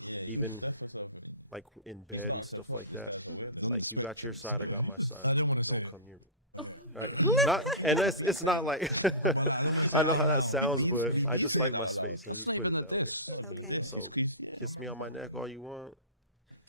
Yeah, even deaf or something. like in bed. He's and starting to stuff fuck. like This that. guy's a weirdo. He's on the Like, you got your spectrum. side, I got my side. I didn't want to say it. Come here. Oh, yeah. And it's not like But like, I don't want to say I it know how out that loud. sounds. We but be I just saying like my out loud. space. That's not even a diss. Not even a diss. He's yeah. Kiss me on my neck all you want.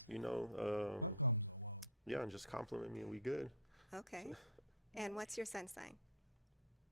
You know, That gums are wild. yeah, and just compliment me and we good. Okay. And what's your sun sign?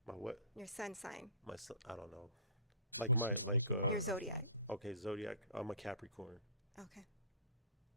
My what? Your sun sign. My son, I don't know. Like What's my your Your zodiac. okay, zodiac. I'm a Capricorn. Okay.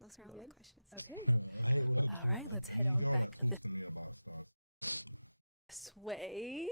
Those are all my questions. Okay. I hate all that All right, let's Any girl that talks to me about stars. Sway.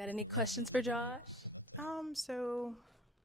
Got any questions for Josh? So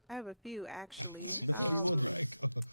I have a few actually. Look how he's walking.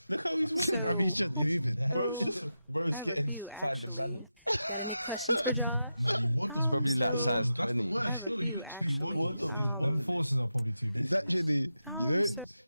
Look how he's walking. Bro, he's just moving. Bro's getting finding balance. Got any questions for Josh? It's probably like size 20. Them forces are probably too big. It's actually,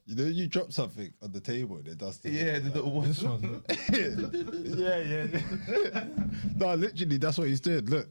you drop something on the table and it does. Yeah, the little This one. yeah. No, literally, that's what he's doing. Look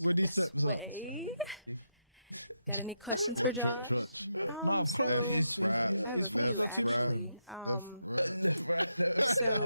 when he steps up. Got any questions for Josh? Watch. No, I've clocked it. His forces are too big for him. Left, right.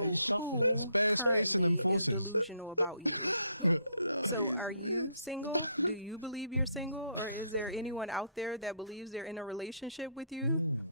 He's shuffling. It's bare space in them forces. Delusional about you. So are you single? Do you believe you're single? Or is there anyone out there that believes they're in a relationship with you?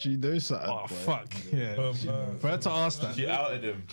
She knows something. Oh, boy. fuck. Yeah. For her to ask that. She outed him.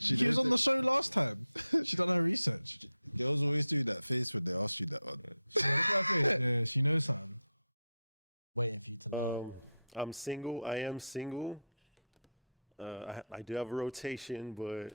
She was on the show last time. She done her research. Girls always do that face when they ask you that one. Yeah, she knows something. Waiting for you to know. I'm single. I am single. I do have a rotation, but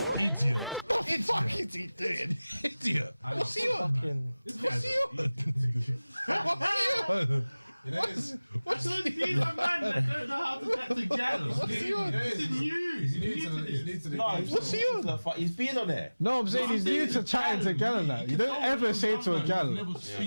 What? Idiot. What the fuck is he doing? Idiot. What's he on? What's he on? What's on these man that don't know how to catch a gal? What's he on? This is news. He's new to the game. What's he on? He's been on there. No, I'm saying he's new to chatting to gal and that. You don't ever say to a gal,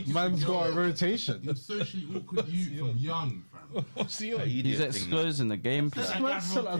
man's got a rotation. You're socially awkward youth from young, fam. What's he on? He's exposing the gameplay. I've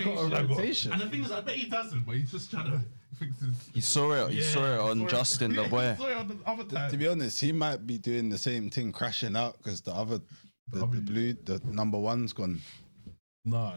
got a rotation. And the thing is, I bet he doesn't, but he's just trying to fix his... He saw it on Justin the boy. He saw it on the other time. To be honest, he might be doing the same thing, crashing out because the number one's gone. No,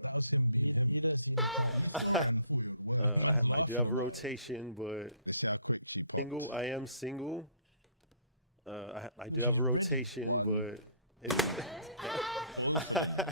that was him being him. You don't see the type. He saw it and thought it would work. Man's laughing I do have a about it. rotation, but Let's see how quick she popped. single. I am single. I do No, have she's a ready. rotation, One. but Both of them, you know.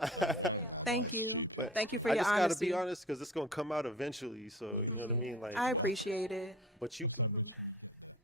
One. Nah, that Thank was you. stupid. Thank you for I your just gotta honesty. be honest because it's gonna come out eventually. So you know what I mean. Like I appreciate it. But you Cross that bridge when you get there.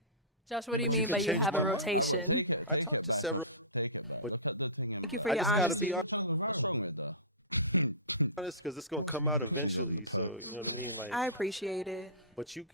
Josh, what do you mean by you have a I rotation? will take it to back several- off. Take it back. Look at the thing in Thank you black. for your just gotta honesty. be What's wrong with that? honest because it's gonna come out eventually. She's on the so, perks. you know what I mean. Like, I appreciate it. but you.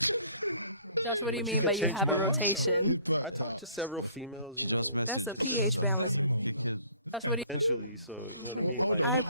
Josh, what do you mean by you have a rotation? He's I perked talked out. to several females. She you know, just messaged. That's a pH balance. Kick it. Josh, what do you eventually. So you know what I mean? Hold on.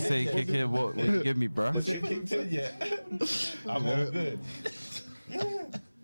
Say kick it. What you give me, bruh? Is it kicked in yet? I'm all good.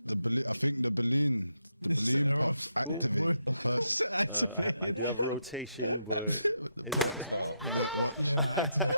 I think the balloon pops activate first. Activated. I have a rotation, but The perk star. Watch. Yeah, activate.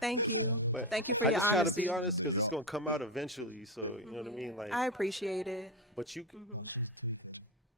Thank you. Thank you for I your just gotta honesty. be honest The because it's yacht. gonna come out eventually. So you know what I mean. Like, I appreciate it. but you. Oh, she's tweaking.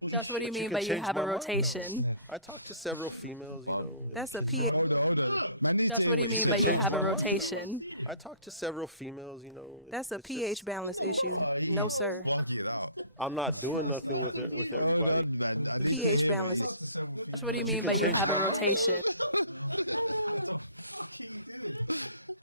Josh, what do you But mean could by you change have my a mind. rotation? Sniff. I talked to several females. Bob. That's a Hold pH. on. Man needs Josh, to hear what do what you he mean by you said. have a rotation? I talked to several females. You know. That's a it's pH just- balance Oh, issue. No, sir. Buggy it out. I'm not doing nothing. Hold on, man. I need to hear what he's. Josh, what do you mean by you have a rotation?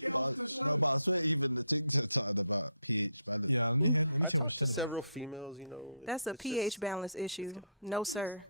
No, but I swear even the thing said something about pH balance. Yeah, I need to I hear what talked she to said about several females. You know. That's a it's pH just- balance issue. No, sir.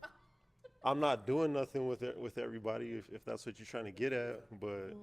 I'm not doing nothing with everybody if that's what you're trying to get at. But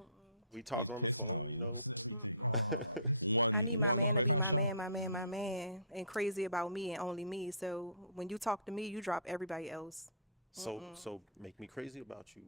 we talk. He's on the pissed phone. now. He lost everything. I need my One man, question. my man, and crazy about me and only me. So when you talk to me, you drop everybody else. So make me crazy about you.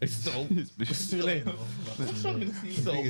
It's so. It's too late.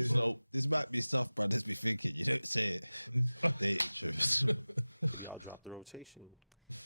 So. This might be stuff brothers be thinking. You don't say it. Dating truths. Y'all drop the rotation.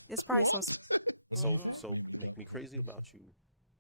It's probably What? some, What did you say? So Maybe make drop me the crazy rotation. about you.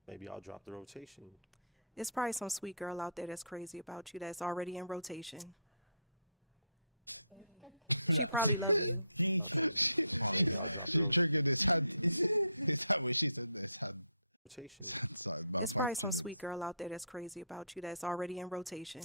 Maybe I'll drop the rotation. it's probably some sweet girl out there that's crazy about you that's already in rotation. Probably love you. She triggered his hand. His hand when she said this hand. Rotation. His hand started It's probably some malfunctioning. sweet girl out there that's crazy about you that's already in rotation.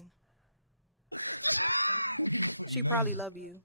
She probably love you.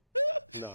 Nah.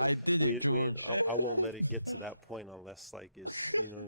I did it, George. I won't let it get to that point unless like it's.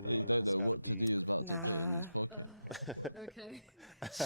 You don't know what to do. He's about to put it in his pocket. Okay.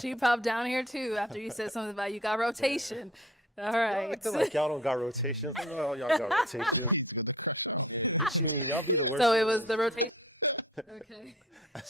She popped down here too after you said something about you got rotation. All I right. feel like y'all don't got rotation. No, y'all got rotation. He's gonna crash out. Yeah, y'all be the worst. So it was the rotation. Okay.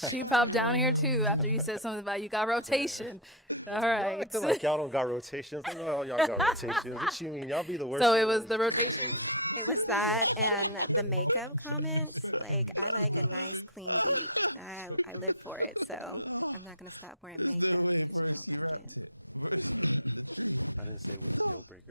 She popped down here too after you said something about you got rotation. All right. Acting like y'all don't got rotations. I know y'all got rotations. What you mean? Y'all be the worst. So it was the rotation. It was that and the makeup comments. Like, I like a nice, clean makeup. I live for it, so I'm not gonna stop wearing There's makeup. no way Broski rapped it. Broski rapped the tree.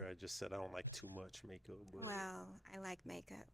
I just said I don't like too much makeup. But Well, I like makeup.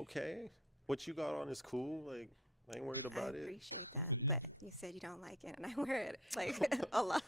okay, what you got on is cool. Like, I ain't worried about I it. appreciate that, but you said you don't like it, and I wear it like a lot.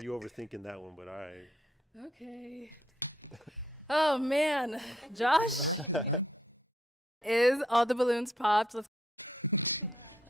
You overthinking that one, but all right. Okay. Oh man, Josh. Wrap it, man. Is all the balloons popped? Let's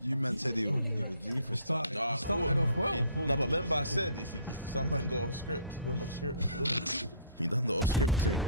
You man said he would leave for started off well. No, but remember I said if some man go off script, he went off script. He done the off script thing.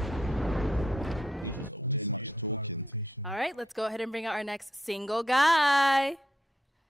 He's just too much talking. All right, let's go ahead and bring out our next single guy.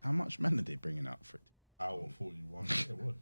How much men are they bringing out for it? Hour 41. Yeah, what?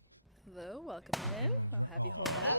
Hello, welcome in.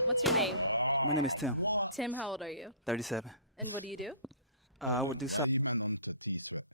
What's your name? My name is Tim. Tim, how old are you? 37. And what do you do? I would do Why are you man on to T-Sweat?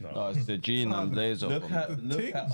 No, it's the gene and laser. Look at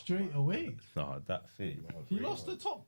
straight away. Nah, that fit. He lost the top.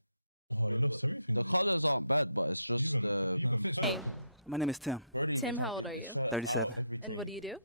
Oh, he lost everything. The colors aren't bad, but it's just the. My name is Tim. Tim, how old are you? 37. And what do you do?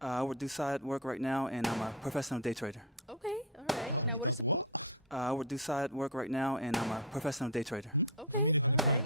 I would do side work right now, and I'm a professional day trader. Okay, all right. Oh, he does what? I would do side work right now, and I'm a professional day trader. Okay. I mean,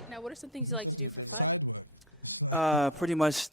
Now, what are some things you like to do? For fun? side work. Pretty much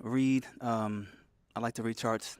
read. I like to read charts.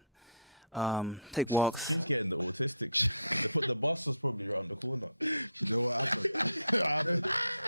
Take walks. She's getting the autistic shit. They put the bus was probably around the corner. You know what happened?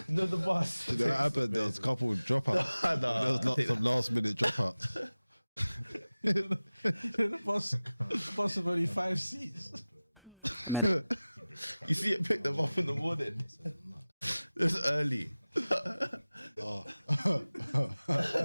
No, the bus. You know what happened? There was a couple of dropouts. There was lots of last-minute dropouts. The bus of only 5 seats. You see it pick them up in the morning. It's early. That's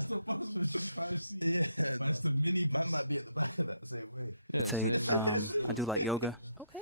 the bus with just 5 seats. Yeah, But it's the mini bus. Man might be at the back of that same way. I do like yoga. Okay.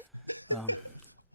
A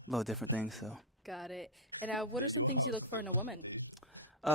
little different things. So. Got it. And what are some things you look for in a woman?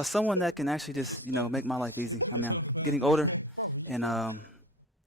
Someone that can actually just make my life easy. I mean, I'm getting older, and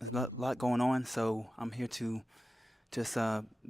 there's a lot going on. So I'm here to just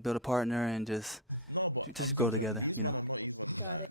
build a partner and just I'm go thinking together. These men are not even like.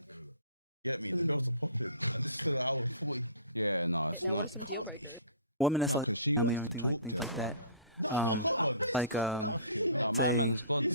Get me? The girls are popping, and this is still an hour and 40. Yeah, no, it's not. Women that's No, like 'cause she family wants to or anything talk to like her. that. No, come on. Like No, my man's gone. a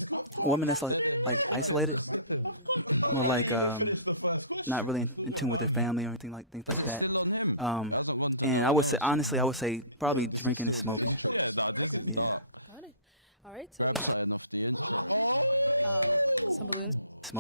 woman that's like isolated, or like even finished the first question. not really in tune with their family or anything like things. Is like it that. still on him? It hasn't gone to And no I one would say else. honestly, I would say probably this is drinking and still the smoking. intro. Yeah, no, this is dark. All right. Grab something off the intro.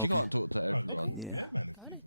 She can't talk to everyone. Yeah, man, if you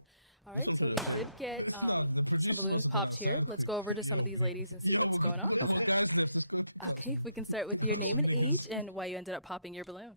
That's what I'm trying to say. Get, No, the producers must have gone popped here. outside Let's quick. go over to some of these ladies and see Yo, what's we going on. got more guys left. Let's go pick up Okay, some. we can start with your Some name and niggas. age and why you ended up popping your balloon.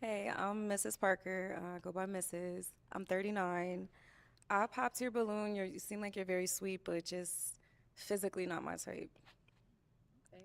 Hey, I'm Mrs. Parker. I go by Mrs. I'm 39. I popped your balloon. You seem like you're very sweet, but just physically not my type. Okay.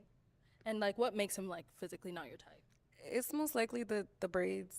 And like, what makes him like physically not your type? It's most likely the braids.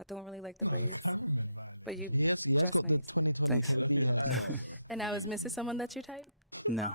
I don't really like the No, the braids. cameraman violated. But you, He has got the 2020 KB hairstyle. And now is Mrs. someone that's your type? No.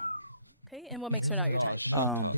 Okay, and what makes her not your Oh, type? shut up.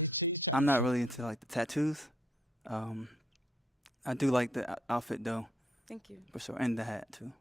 I'm not really into like the tattoos. I do like the outfit though. Thank you. For sure, and the hat too.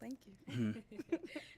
Thank you. Mhm.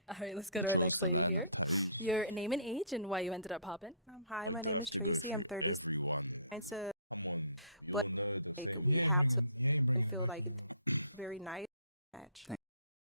All right, let's go to our Draws next the lady line here. at tattoos. Your name and age and why you ended up popping. Hi, I my don't name have is to go Tracy. I'm through 30. everyone. It's a Come on, you But all know the same. He ain't have to bringing. He ain't bringing it feel back. like anymore. very nice match.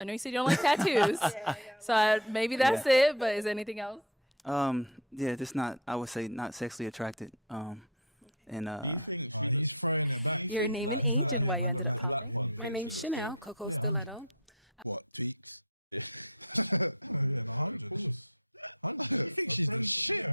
I know you said you don't like tattoos, so maybe that's it. But is there anything else? Yeah, just not. I would say not sexually attracted. And Do you think Oh, she he's throwing it back. Your name and He's age not- and yeah, why you man, ended don't up like black him. one? Yeah. think name's she looks Chanel, good? Coco Yeah, Stiletto. What, tweaks? Yeah, the 100. You think she's the shit?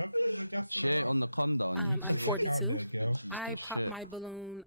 Shit on the condo on you. I'm 42. out there, girl. She's I the popped shit. my balloon.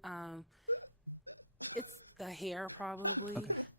It's the hair, probably.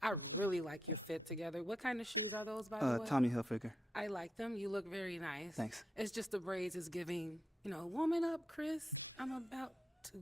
I really like your fit together. What kind of shoes are those, by the way? Tommy Hilfiger. I like them. You look very nice. Thanks. It's just the braids is giving, woman up, Chris. I'm about to.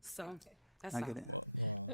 So That's I not get it. What? Wow.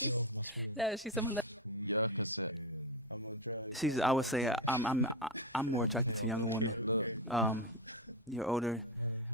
Get off my screen. No, she's someone that. Yeah, cassette. I'm gonna try. She's. I would say I'm more attracted to younger women. Look, you're older.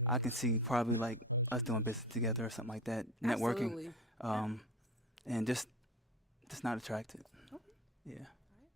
I can see probably like us doing business together or something like that, networking, and just not attracted. Yeah.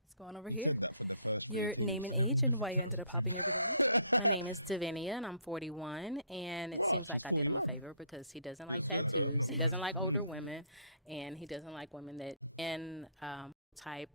What's going over You here? said that for the first three Your things. name and age and why you ended up popping over. My name is Davinia, and I'm 41. And it Wow, seems she's like I did him a 41. favor because he doesn't like It's good, tattoos. though. He doesn't like older women, and he doesn't like women that in type.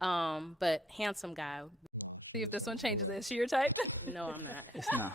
But handsome guy. Nah, See if this one changes it. Is she your type? No, I'm not. It's not.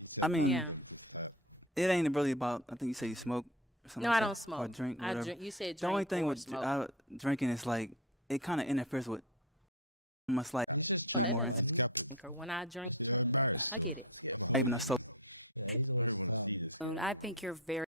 You said I mean, none of them this type. It ain't really about. I think you say you smoke. Or something No, like I that, don't smoke. Or drink. I Whatever. drink. You said The only drink thing or with smoke. drinking is like it kind of interferes with. Almost like He's just chatting, man. He's capping. When I drink, You're embarrassed. I still. get it. Even a soap. Yeah, he's always Everyone down. see this. I think you're very.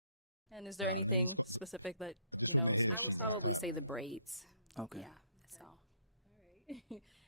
And is there Nah, I know anything he's got- specific that? I just you want to know, hear if she's his I would type. say the braids. Okay. Yeah, that's all.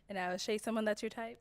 And now is Shay someone that's your type?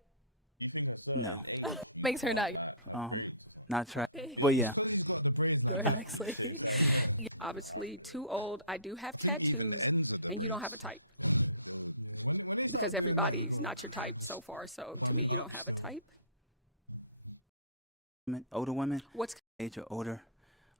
You think a certain age you Makes her can't, not- like, have braids or something? Not try. Okay. Well, yeah. Because he's got the braids like that. Shave Yeah. side. Obviously, too old. I do have I think tattoos, even the ends of the and braids. you don't have a type. they'll- Yeah. When they start Because doing that, you everybody's got not your type so far, so bun you it don't up have still. a type. Older women, What's age or older.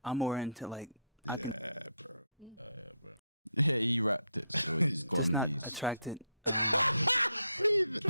I'm more into like. I think Yeah, bro. Yeah, bro. Yeah, he rapped it, so he's just gone not these. attracted. He's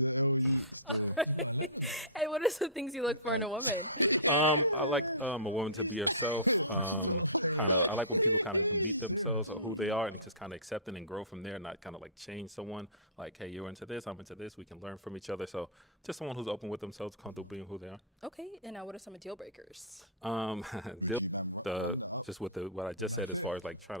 an LU still. You got 11. Hey, what are some things you look for in a woman? I like a woman to be herself. I like when people kind of meet themselves or who they are and just kind of accept it and grow from there, not kind of like change someone. Like, hey, you're into this, I'm into this. We can learn from each other. So just someone who's open with themselves, comfortable being who they are. Okay, and now what are some deal breakers? Would you man run that up? Just with what I just Well, said as that's far it. as like trying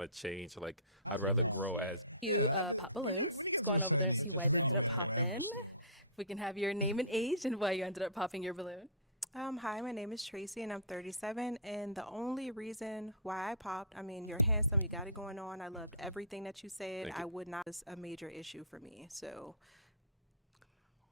to change, like That's I'd rather nice. grow as. Yeah, Papa when you Liz, get to going a over certain there age, to it's really Wendy wear whatever Martin. still. We can have your name and age and why you ended up popping your balloon. Hi, my name is Tracy and I'm 37. And the only reason why I popped, I mean, you're handsome, you got it going on. I loved everything that you said. Thank you. I would not, it's a major issue for me. So,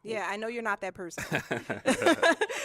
yeah, I know you're not that person.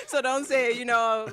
So don't say, you know,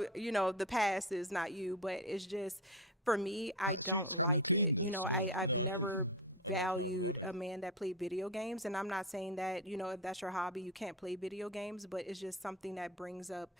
the past is not you, but it's just, for me, I That don't suit's kinda like clean it. though, You know, still. I've No, it never is. I'm not trying to valued run it. a man that played video games. And I'm not saying that, you know, if that's your hobby, you can't play video games, but it's just something that brings up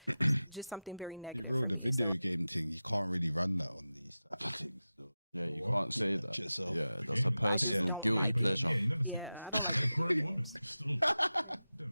just something very You negative. roll for the me. video game thing. You can't really run that on these type of things. So. Yeah, you can't say that. Yourself. Yeah, that's a personal Yeah. guilty But pleasure. yeah, you never Yeah, I don't like Grown women still.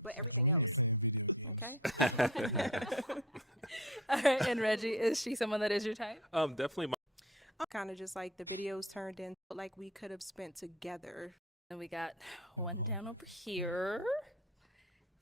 What do you mean you're playing video games? All right, and Reggie, is she someone that is your type? Definitely. kind of just like the videos turned into like we could have spent together. And we got one down over here.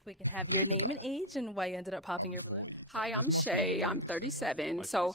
If we can have your name and age and why you ended up popping I'm your balloon. 40. Hi, This I'm must be the Shay. I'm longest ever. 37. So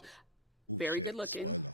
Oh, very shit, good looking. Spoiler.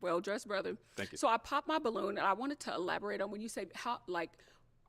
Well dressed brother. Thank you. So I popped my balloon and I wanted to elaborate on when you say how like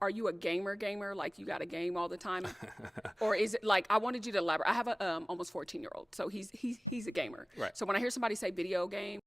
are you a gamer like you got a game all the time or is it like I wanted you to elaborate. I have a almost 14-year-old. So he's a gamer. Right. So when I hear somebody say video game,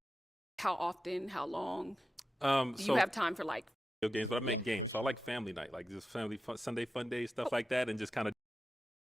how often, how long do So you have time for like video games, but I It's a make wild games. So I question. like family night, like just family fun, Sunday fun days, stuff like that, and just kind of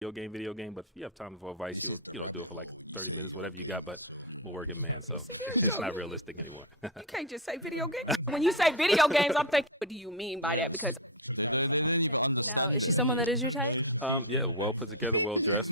video game. But if you have time for advice, This is the you'll do rabbit it for like hole when you 30 say minutes, you're a whatever you got. gamer, But so- we're working man, so it's not realistic anymore. you can't just say video games. When you say video games, I'm thinking, what do you mean by that? Because They didn't even understand Is she it. someone that is your type? Yeah, well put together, well dressed.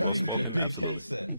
Big headset.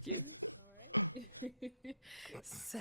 So,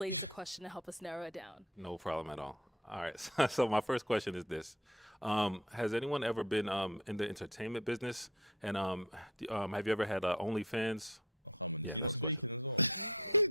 ladies, a question to help us narrow it down. No problem at all. All right. So my first question is this: has anyone ever been in the entertainment business? And have you ever had OnlyFans? Oh, come on, Yeah, you're not that's fine. speaking as well.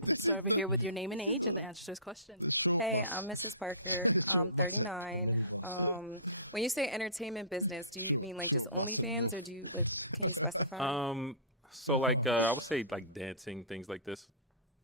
This You're is over here with your name and age and the answer to this question. the short Hey, bus. I'm Mrs. Parker. Short I'm bus. 39. The minibus. When you say entertainment business, do you Short- mean like short just bus and OnlyFans, milk. or do you like, can you specify? So like I would say like dancing, things like this.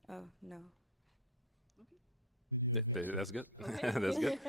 Oh no. Video That's good. That's good.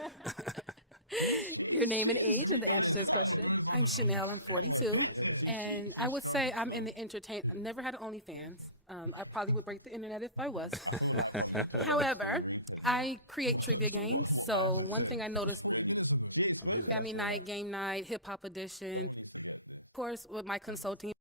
Your name and age and the answer to the question. I'm Chanel, I'm 42, She- and she's I would say strong, I'm in the entertainment. Never had an OnlyFans. I probably would break the internet if I was. I feel like I'm the tall one However, still reaping. I create video games. what So Master one said. thing I noticed: 40 minutes ago. She ain't spoken family that for night, that. game night, hip hop edition. Someone needs to get this. Of course, with my consulting.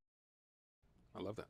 I love that.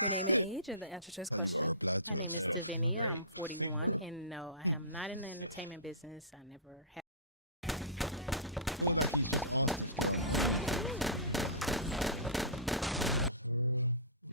your name and age and the answer to his How you question. got to reply to My name us? is So. Davini. Great. I'm 41, and no, I am not in the entertainment business. I never have. I feel like he's just asked if they're on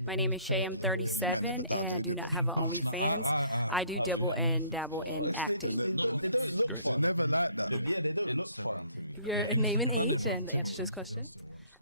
My name is Shay. I'm 37, never done and I it, do did not they? have an OnlyFans. I do dabble and dabble in acting. They don't look They're fun. never like that. Yeah, they don't look fun to me. Your name and age and the answer to his question.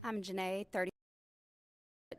I'm Janae, 30.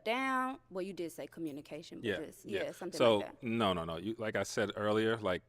Down. Well, you did say communication, but Yeah. something So like that. no. You like I said earlier, like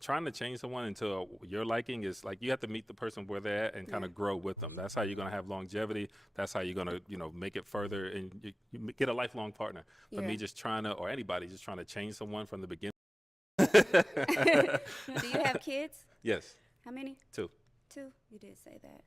trying to change someone into your liking is like you have to meet the person where they're at and kind of grow with them. That's how you're gonna have longevity. That's how you're gonna make it further and you get a lifelong partner. For me, just trying to, or anybody just trying to change someone from the beginning. Do you have kids? Yes. How many? 2. 2. You did say that.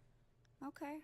Okay.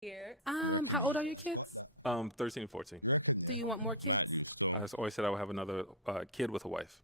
Here. How old are your kids? 13 and 14. You reckon? Do Yeah. you want more kids? Matt, you still. I always said I would have another kid with a wife.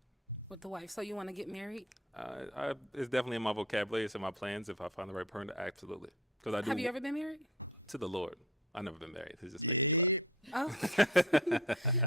With the wife. So you want to get married? It's definitely in my vocabulary. It's in my plans. If I find the right person, absolutely. Because I do. Have you ever been married? To the Lord. I've never been married. It's just Yeah. Oh.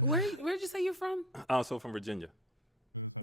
Where'd you say you're from? So from Virginia.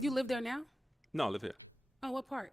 You live there now? No, I live here. Oh, what part?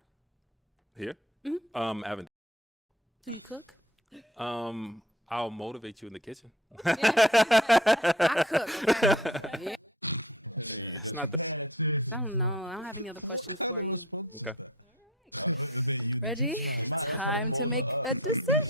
Here? Mhm. Avondale. Do you cook? I'll motivate you in the kitchen. I cook. Okay. It's not the I don't know. I don't have any other questions. What kind of response is that? I bet you the Ready? kitchen. Time to make a decision.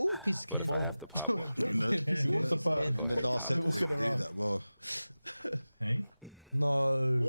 Ooh, piece of cake. In the last set, we do that. Well, No.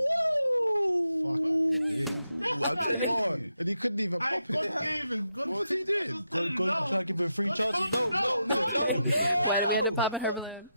I'm telling you. And he couldn't even pop it. What was he doing? Go try to give him 3 chances. No. Why did we end up popping her balloon?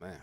Man.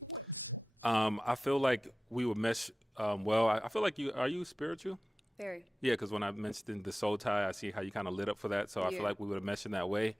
What? I feel like we would mesh well. I feel like are you spiritual? Very. Yeah, because when I mentioned the soul tie, I see how you kind of lit up for that. So I feel like we would have meshed in that way.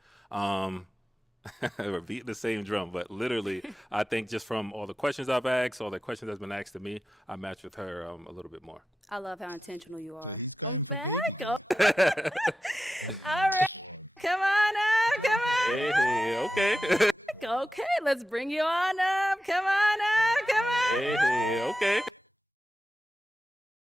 We're beating the same drum, but literally, I think just from all the questions I've asked, all the questions that's been asked to me, I match with her a little bit more. I love how intentional you are. So he's going for baby girl. All right. Come on up. Come on. Hey, okay. Okay, let's bring you on up. Come on up. Come on. Hey, okay.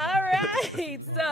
All right. So,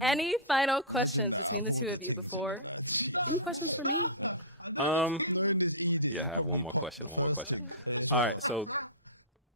any final questions Imagine that. between I've the two ordered of you things in before? it. Any questions for me? Knowing this Edith, you I have probably one more popped question, the one more first question. thing. as All well. right, so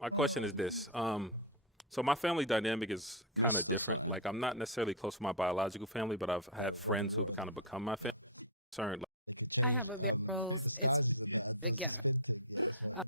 my question is this. So my family dynamic is kind of Mr. different. something. Like I'm not necessarily close to my biological family, but I've had friends who kind of become my family. Concerned, like, They could change disguises and that. Does the spin thing. Yeah, that's right.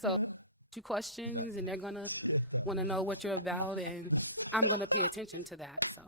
So, 2 questions, and they're gonna Yeah, that- want to know what you're about, and I'm gonna pay attention to that. So.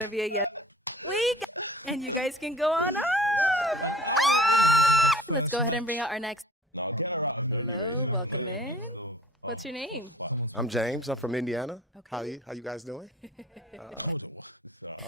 Gonna be a yes week, and you guys can go on up. An hour in, and this is the first Let's go ahead match. and bring out our next. No, get her out of here anyway. Okay. What's your name? I'm James. I'm from Indiana. How you guys doing? Hold on.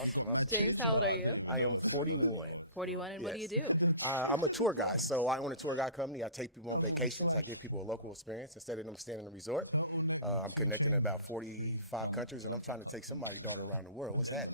You got mad James, change? how old I are you? don't even know what's going on anymore. 41, and what do you Yes. do? I'm a tour guide, so I own a tour guide company. I take people on vacations. I give people a local experience instead of them staying in a resort. Turtleneck I'm with 2 connected in chains. about 45 countries, and I'm trying to take somebody down around the world. What's that?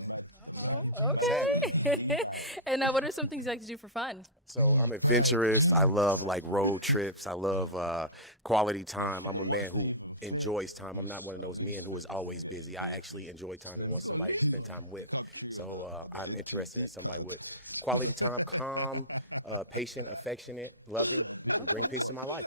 Okay. And what are some things you like to do for fun? So I'm adventurous. I love like road trips. I love quality time. I'm a man who enjoys time. I'm not one of those men who is always busy. I actually enjoy time. I want somebody to spend time with. So I'm interested in someone with quality time, calm, patient, affectionate, loving, bring peace in my life.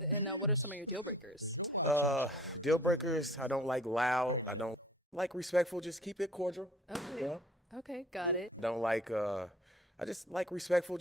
And what are some of your deal breakers? Deal breakers. I don't like loud. I don't like respectful. Just keep it cordial. Okay. You know? Okay, got it. Don't like. I just like respectful.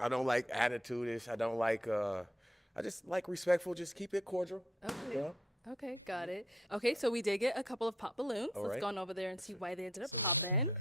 I don't like attitude-ish. I don't like. I just like respectful. Just keep it cordial. Okay. You know? Okay, got it. Okay, so we did get a couple of pop balloons. All Let's right. go on over there and see why they ended up popping.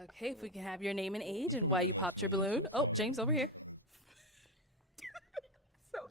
Okay, if we can have your name and age and why you popped your balloon. Oh, James over here.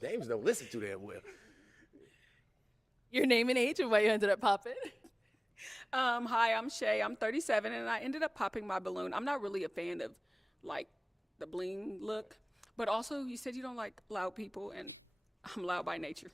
James don't listen to that well. Your name and age and why you ended up popping. Hi, I'm Shay. I'm 37, and I ended up popping my balloon. I'm not really a fan of, like, the bling look, but also you said you don't like loud people, and I'm loud by nature.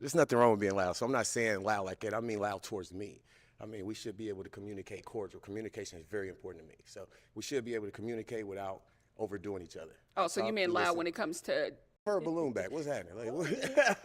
There's nothing wrong with being loud, so I'm not saying loud like that. I mean loud towards me. I mean, we should be able to communicate cordial. Communication is very important to me. So we should be able to communicate without overdoing each other. Oh, so you mean loud when it comes to her balloon back? What's happening? Like, what?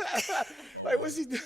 Oh, like what's he doing?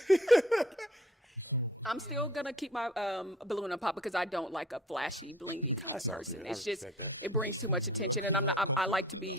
I'm still gonna keep my balloon on pop because I don't like a flashy, blingy kind of person. It's just it brings too much attention, and I like to be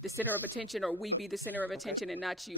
the center of attention, or we be the center of attention, and not you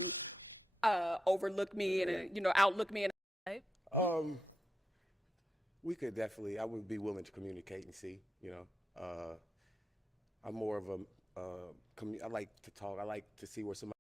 overlook me and outlook me. And We could definitely. I would be willing to communicate and see. I'm more of a. I like to talk. I like to see where somebody.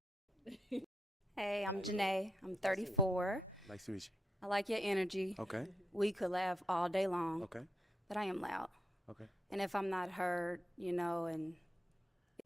Hey, I'm Janae. I'm 34. Nice to meet you. I like your energy. Okay. We could laugh all day long. Okay. But I am loud. Okay. And if I'm not heard, and.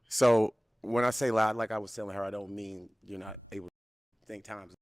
So when I say loud, like I was telling her, I don't mean you're not able to think times.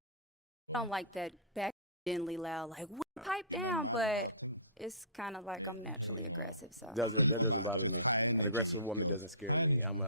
I don't like that back gently loud, like pipe down, but it's kind of like I'm naturally aggressive. So. What about just high energy girls? High energy. I'm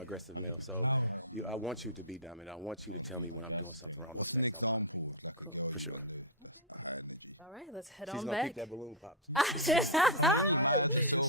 aggressive. So I want you to be dominant. I want you to tell me when I'm doing something wrong. What's an example of like a girl you man do that's high energy? All right, let's head She's on gonna back. keep that balloon popped.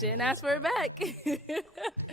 Didn't ask for it back.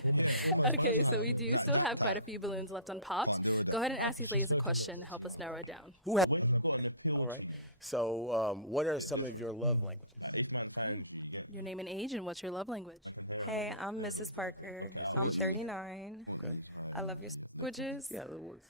Almost Okay, so Plaza we do That- still that have quite a type. few balloons left unpopped. Can't deal with that. Go ahead and ask these She's ladies a spoken question about to help this, us narrow it down. When you got an appeal to you, So what are some of your love languages? like if man finds you, you get Your name and age and what's your love language? I can hear Hey, it. I'm Mrs. Parker. Okay, I'm Courtney. 39. Courtney's high I love your energy, languages. Yeah, little words.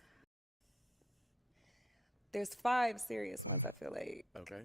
There's 5 serious ones, I feel like. Okay.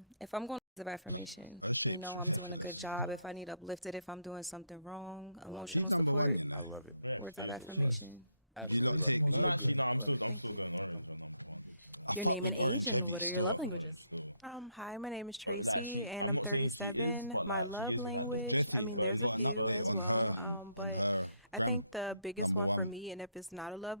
If I'm going to give affirmation, Her shape's I'm doing a good ridiculous. job. If I need uplifted, if I'm doing something wrong, She's number one, you know. Yeah, words she of is. affirmation. You lot take. No, actually, no. I'm still going orange on number one. I Your fuck name with and orange age and heavy what are your still. love languages? Orange still. Hi, my name is Or, Tracy, like, she- and I'm not saying she is, 37. but, My like, she love gives me that language, Jessie, I mean, we got an update on her I gram. think the biggest Number one for one. me, and if it's not a love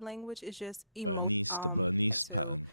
language, it's just Bernice, the Bernice pattern.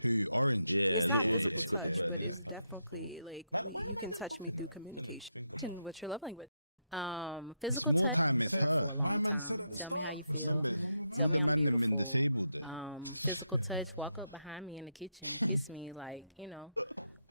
Who orange? Yeah, It's a not little touch, bit. She's got the but Bernice it's pattern. definitely like Why you am I can not touch me popping through that? communication. Think about And what's your love language? It's Physical more touch. time it's her. My man said at the Tell me how start. you feel. Remember, all the men them been disabled there. Physical touch, walk up behind me in the kitchen, kiss me, like,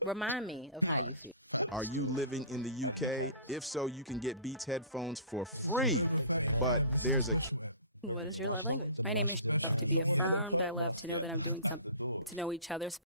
remind me of No, how you it's feel. fact Are you still. living in the UK? If so, you can get Beats headphones for free. Over 35. But This is a there's a special app. What is your love language? My name is Special. Confirmed. Someone had a I love to know that I'm doing at the door. something to know each other's.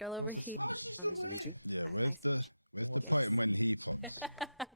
Girl over here. Oh, she's still there. Yeah, where's the point when he pops?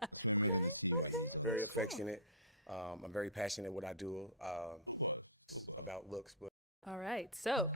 That's when we're gonna see what he's on. Very still. affectionate. I'm very passionate what I do. Still got. About looks, but All right, so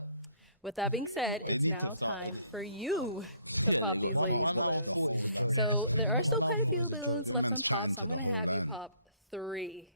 with that being said, They it's need to now start time editing. for you. Yeah, they got One Can't hour watch the 40 is a whole joke. line. So there are still 1 hour quite a 40 few is a joke. balloons That left man's on chatting top, to so the I'm whole gonna have you line. pop 3.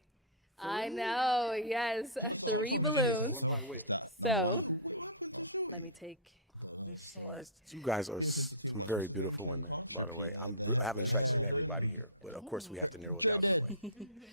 I know, yes, 3 Probably edits balloons. herself. Is that So- number one? What happened to Let Shorty? me take. Don't know, still. you guys are Listen to too much. very What's his name? beautiful. Ken women, Carter? by the way. Yeah, I'm the having hair. sex with everybody here, but of course we have to narrow it down. Jordan.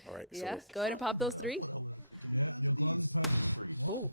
All right. So Yeah, go ahead and pop those 3. Yeah, your gun purple. Whoa.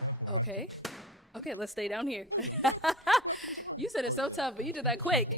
Purple had to Okay. go. Okay, let's stay down here. You said it's so tough, but you did that quick.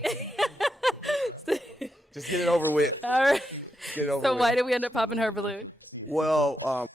just get it over with. All right. Get it over So with. why did we end up popping her balloon? Well,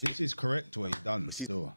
This is correct what he done still.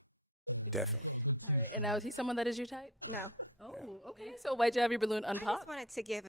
definitely. Got a good 2. And now is he someone that is your type? No. Oh, okay. So why'd you have your balloon I just unpopped? wanted to give.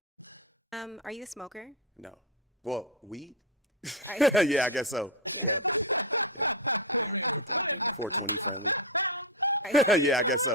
Are you a smoker? No. Well, weed. Are Yeah, I guess so. 420 phone. Yeah, I guess so.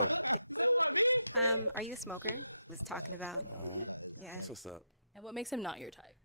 Are you a smoker? Was talking about. That is. Yeah. That's what's up. And what makes him not your type?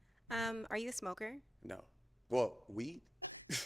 Are you a smoker? No. Well, weed.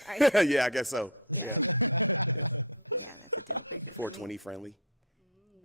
Are you- Yeah, I guess so. Yeah. 420 friendly.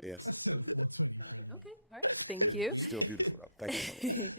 Yeah. I said 420 friendly. All right, thank you. Still do, bro. Thank you so much.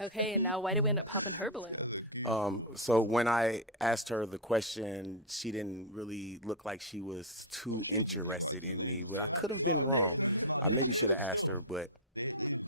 Okay, and now why did we end up popping her balloon? So when I asked her the question, she didn't really look like she was too What she did, you interested got in to me. do? But I could have No, been they wrong. is. No, I they maybe is should have asked still. her, but There it is.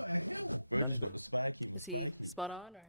Bro just got the spiky, Is he spiky. spot on or?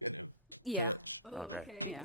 Get him. Yeah. Church. okay. Yeah.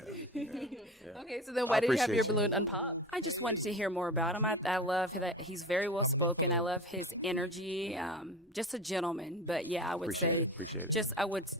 Okay, so then why did you have your balloon unpopped? I just wanted to hear more about him. I love that he's very well How many spoken. I followers? love his energy. Just a gentleman. But yeah, I would Appreciate say it.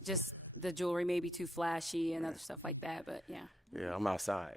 just the jewelry may be too flashy and other stuff like that. But yeah. Yeah, I'm outside.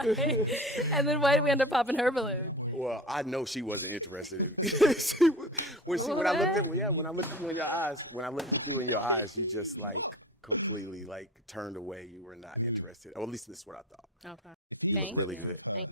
And then why did we end up popping her balloon? Well, I know she wasn't interested. When I looked at you in your eyes, you just like completely like turned away. You were not interested. Or at least this is what I thought. Okay. If he stepped with her,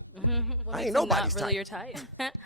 What I makes ain't him nobody's not really type. your type.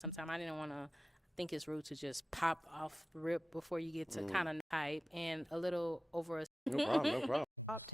Sometimes I didn't want to think it's rude to just pop off the rip before you get to kind of type and a little over a. No problem, no problem.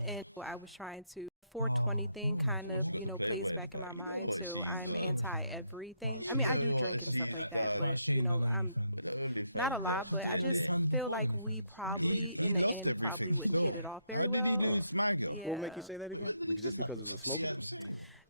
And I was trying to 420 thing kind of, plays back in my mind too. I'm anti everything. I mean, I what she's done. But she ain't done anything. With the OnlyFans. not a lot, but I just feel like we probably he lost everything still. How did he lose my girl? What make you say that? When did he just happen?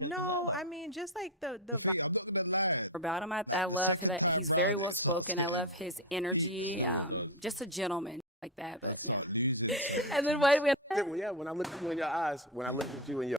No, I mean, just like The thing, I'm not gonna lie. About him, I Like, love the second that time he's very round, well it starts spoken. I getting love his deep energy. still. Just a gentleman like that. I'd start losing certain And then things. why did we end Yeah, when I looked at you in your eyes, when I looked at you in your.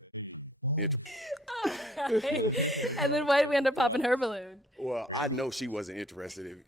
And then why did we end up popping her balloon? Well, I know she wasn't interested in me.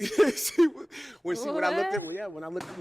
When I looked at you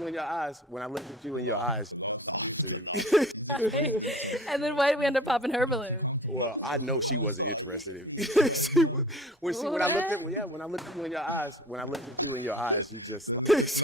in your eyes, when I looked at you in your eyes, He's exposed himself. And then why did we end up popping her balloon? Well, I know she wasn't interested in me. When I looked at you in your eyes, when I looked at you in your eyes, you just. The glance.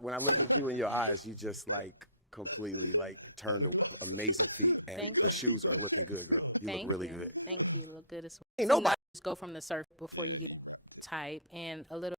When I looked at you in your eyes, you just like completely like turned amazing. And your shoes were looking good. You look really good. Thank you. You look good as well. Ain't nobody. Just go from the surf before Yeah, you he wrapped it. type and a little.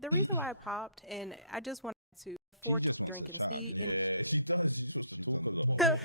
the reason why I popped, and I just wanted to. She just wants to chat. Yeah, she does. She's supposed to talk a lot. But,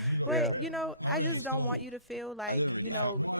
I just don't want you to feel like I don't really fuck with her.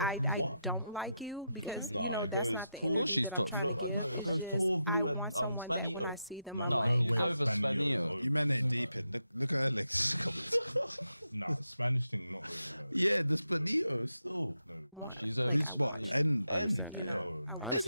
I don't like you because that's not the Of course she's energy that I'm top. trying to give. I want someone that when I see them, No, she's over Spanio. You meant it deep in. Look at her legs. Nah, Spanish thing not really. Yeah, the Spanito still. No. She's over. Who's what? End. End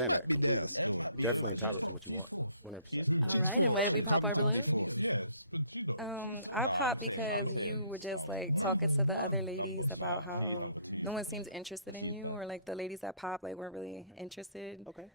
might be there still. might be over. She's fourth. She's fourth. Comfortably fourth. Yes, but she don't. I popped because you were just like talking to the other ladies about how no one seems interested in you, or like the ladies that pop like weren't really interested. Okay.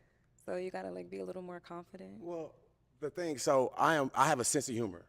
So you gotta like be a little more confident. Well, the thing, so I have a sense of humor.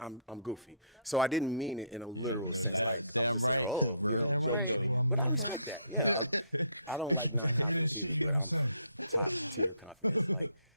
I'm goofy, so I didn't mean it in a literal sense. Damn right. Damn right. But I respect that. Yeah, I don't like Weirdest shit you ever said.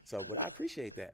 So, but I appreciate that.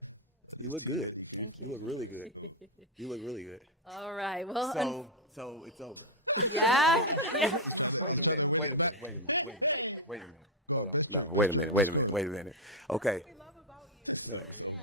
There's look too good. many goofy. You look really good. You look really good. All right. Well, So it's over. yeah. He's trying to win it back. Wait a minute. Go on, best joke. Wait Best a joke. minute. Let's go. Wait a minute. Okay. It's over.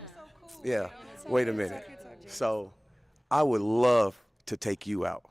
Yeah. Wait a minute. So, I would love to take you out.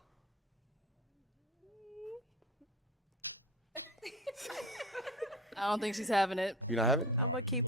I don't think she's having it. You not having it? I'm gonna keep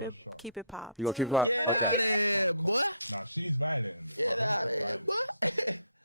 it pop. You gonna keep it pop? Get out of here, boy. Nah, she's violent. Get out of here, boy.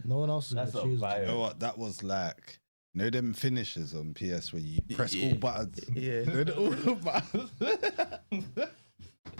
No one else is gonna That's choose. You know what? That was like, them finishers on PS where you press all buttons. Yeah. All buttons.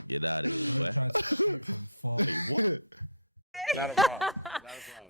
Get out of here, boy. Tried to shoot from far. What? Not a problem.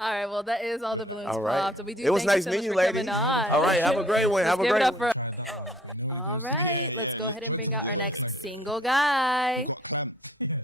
All right. Well, that is all the balloons All right. popped. And we do It was thank nice so meeting much you, for ladies. coming on. All right, have a great one. Let's Have a give it great up one. for- Tried that one, but you know when it All goes right. to Yeah, Let's yeah, go ahead and bring literally, out our yeah. next Like- single guy. You got clamped. Yeah.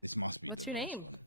This must be What's the your last name? one.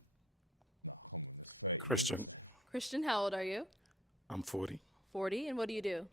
Nah, come on, it's fake. Christian. Christian, how old are you? I'm 40. 40. And what do you do?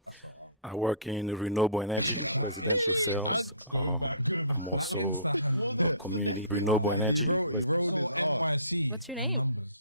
I work in renewable energy, residential sales. Go back. That Also, Insta handle. community renewable He energy. rolled So his R. NYC What's your and name? numbers.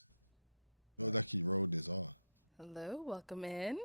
Looked like he rolled his R. Hello. Welcome in.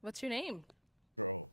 What's your name? Bro.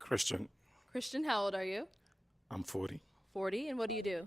Christian. Christian, how old are you? I'm 40. 40. And what do you do?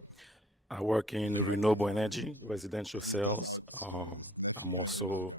I work in renewable energy, residential He does sales. Uncle, his nephew. I'm also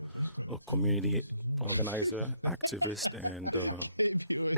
a community organizer, activist, and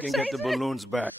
can get the balloons back.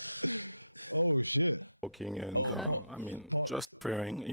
Oh shit! Working and I mean, just preparing.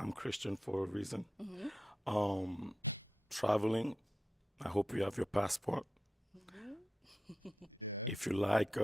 I'm Christian for a reason. Traveling. I hope you have your passport. Yeah. If you like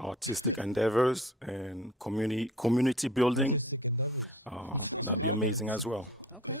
artistic endeavors and community building, Artistic endeavors. that'd be amazing as well. Okay.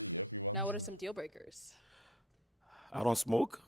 Now, what are some deal breakers? I don't smoke.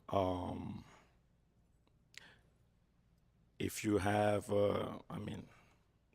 If you have,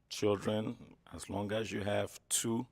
children, as long as you have 2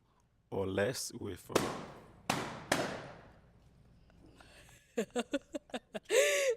or less with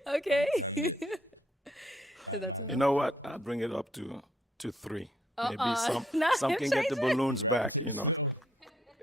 Okay. You know what? I'll bring it up to 3. Maybe some can get the balloons back. You know.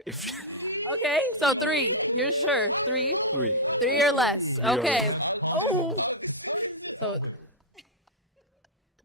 Okay, so 3. You're sure? 3 or less. Okay. Oh wait.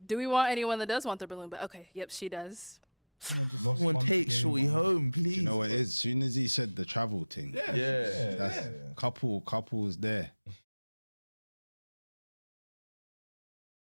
Do we want anyone that does want their balloon back? Okay. Yep, she does. Someone take Shorty home, please. You know what it is? As soon as he said the travel thing, that's couples there.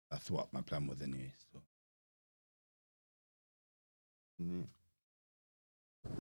That's what my plan was anyway. So.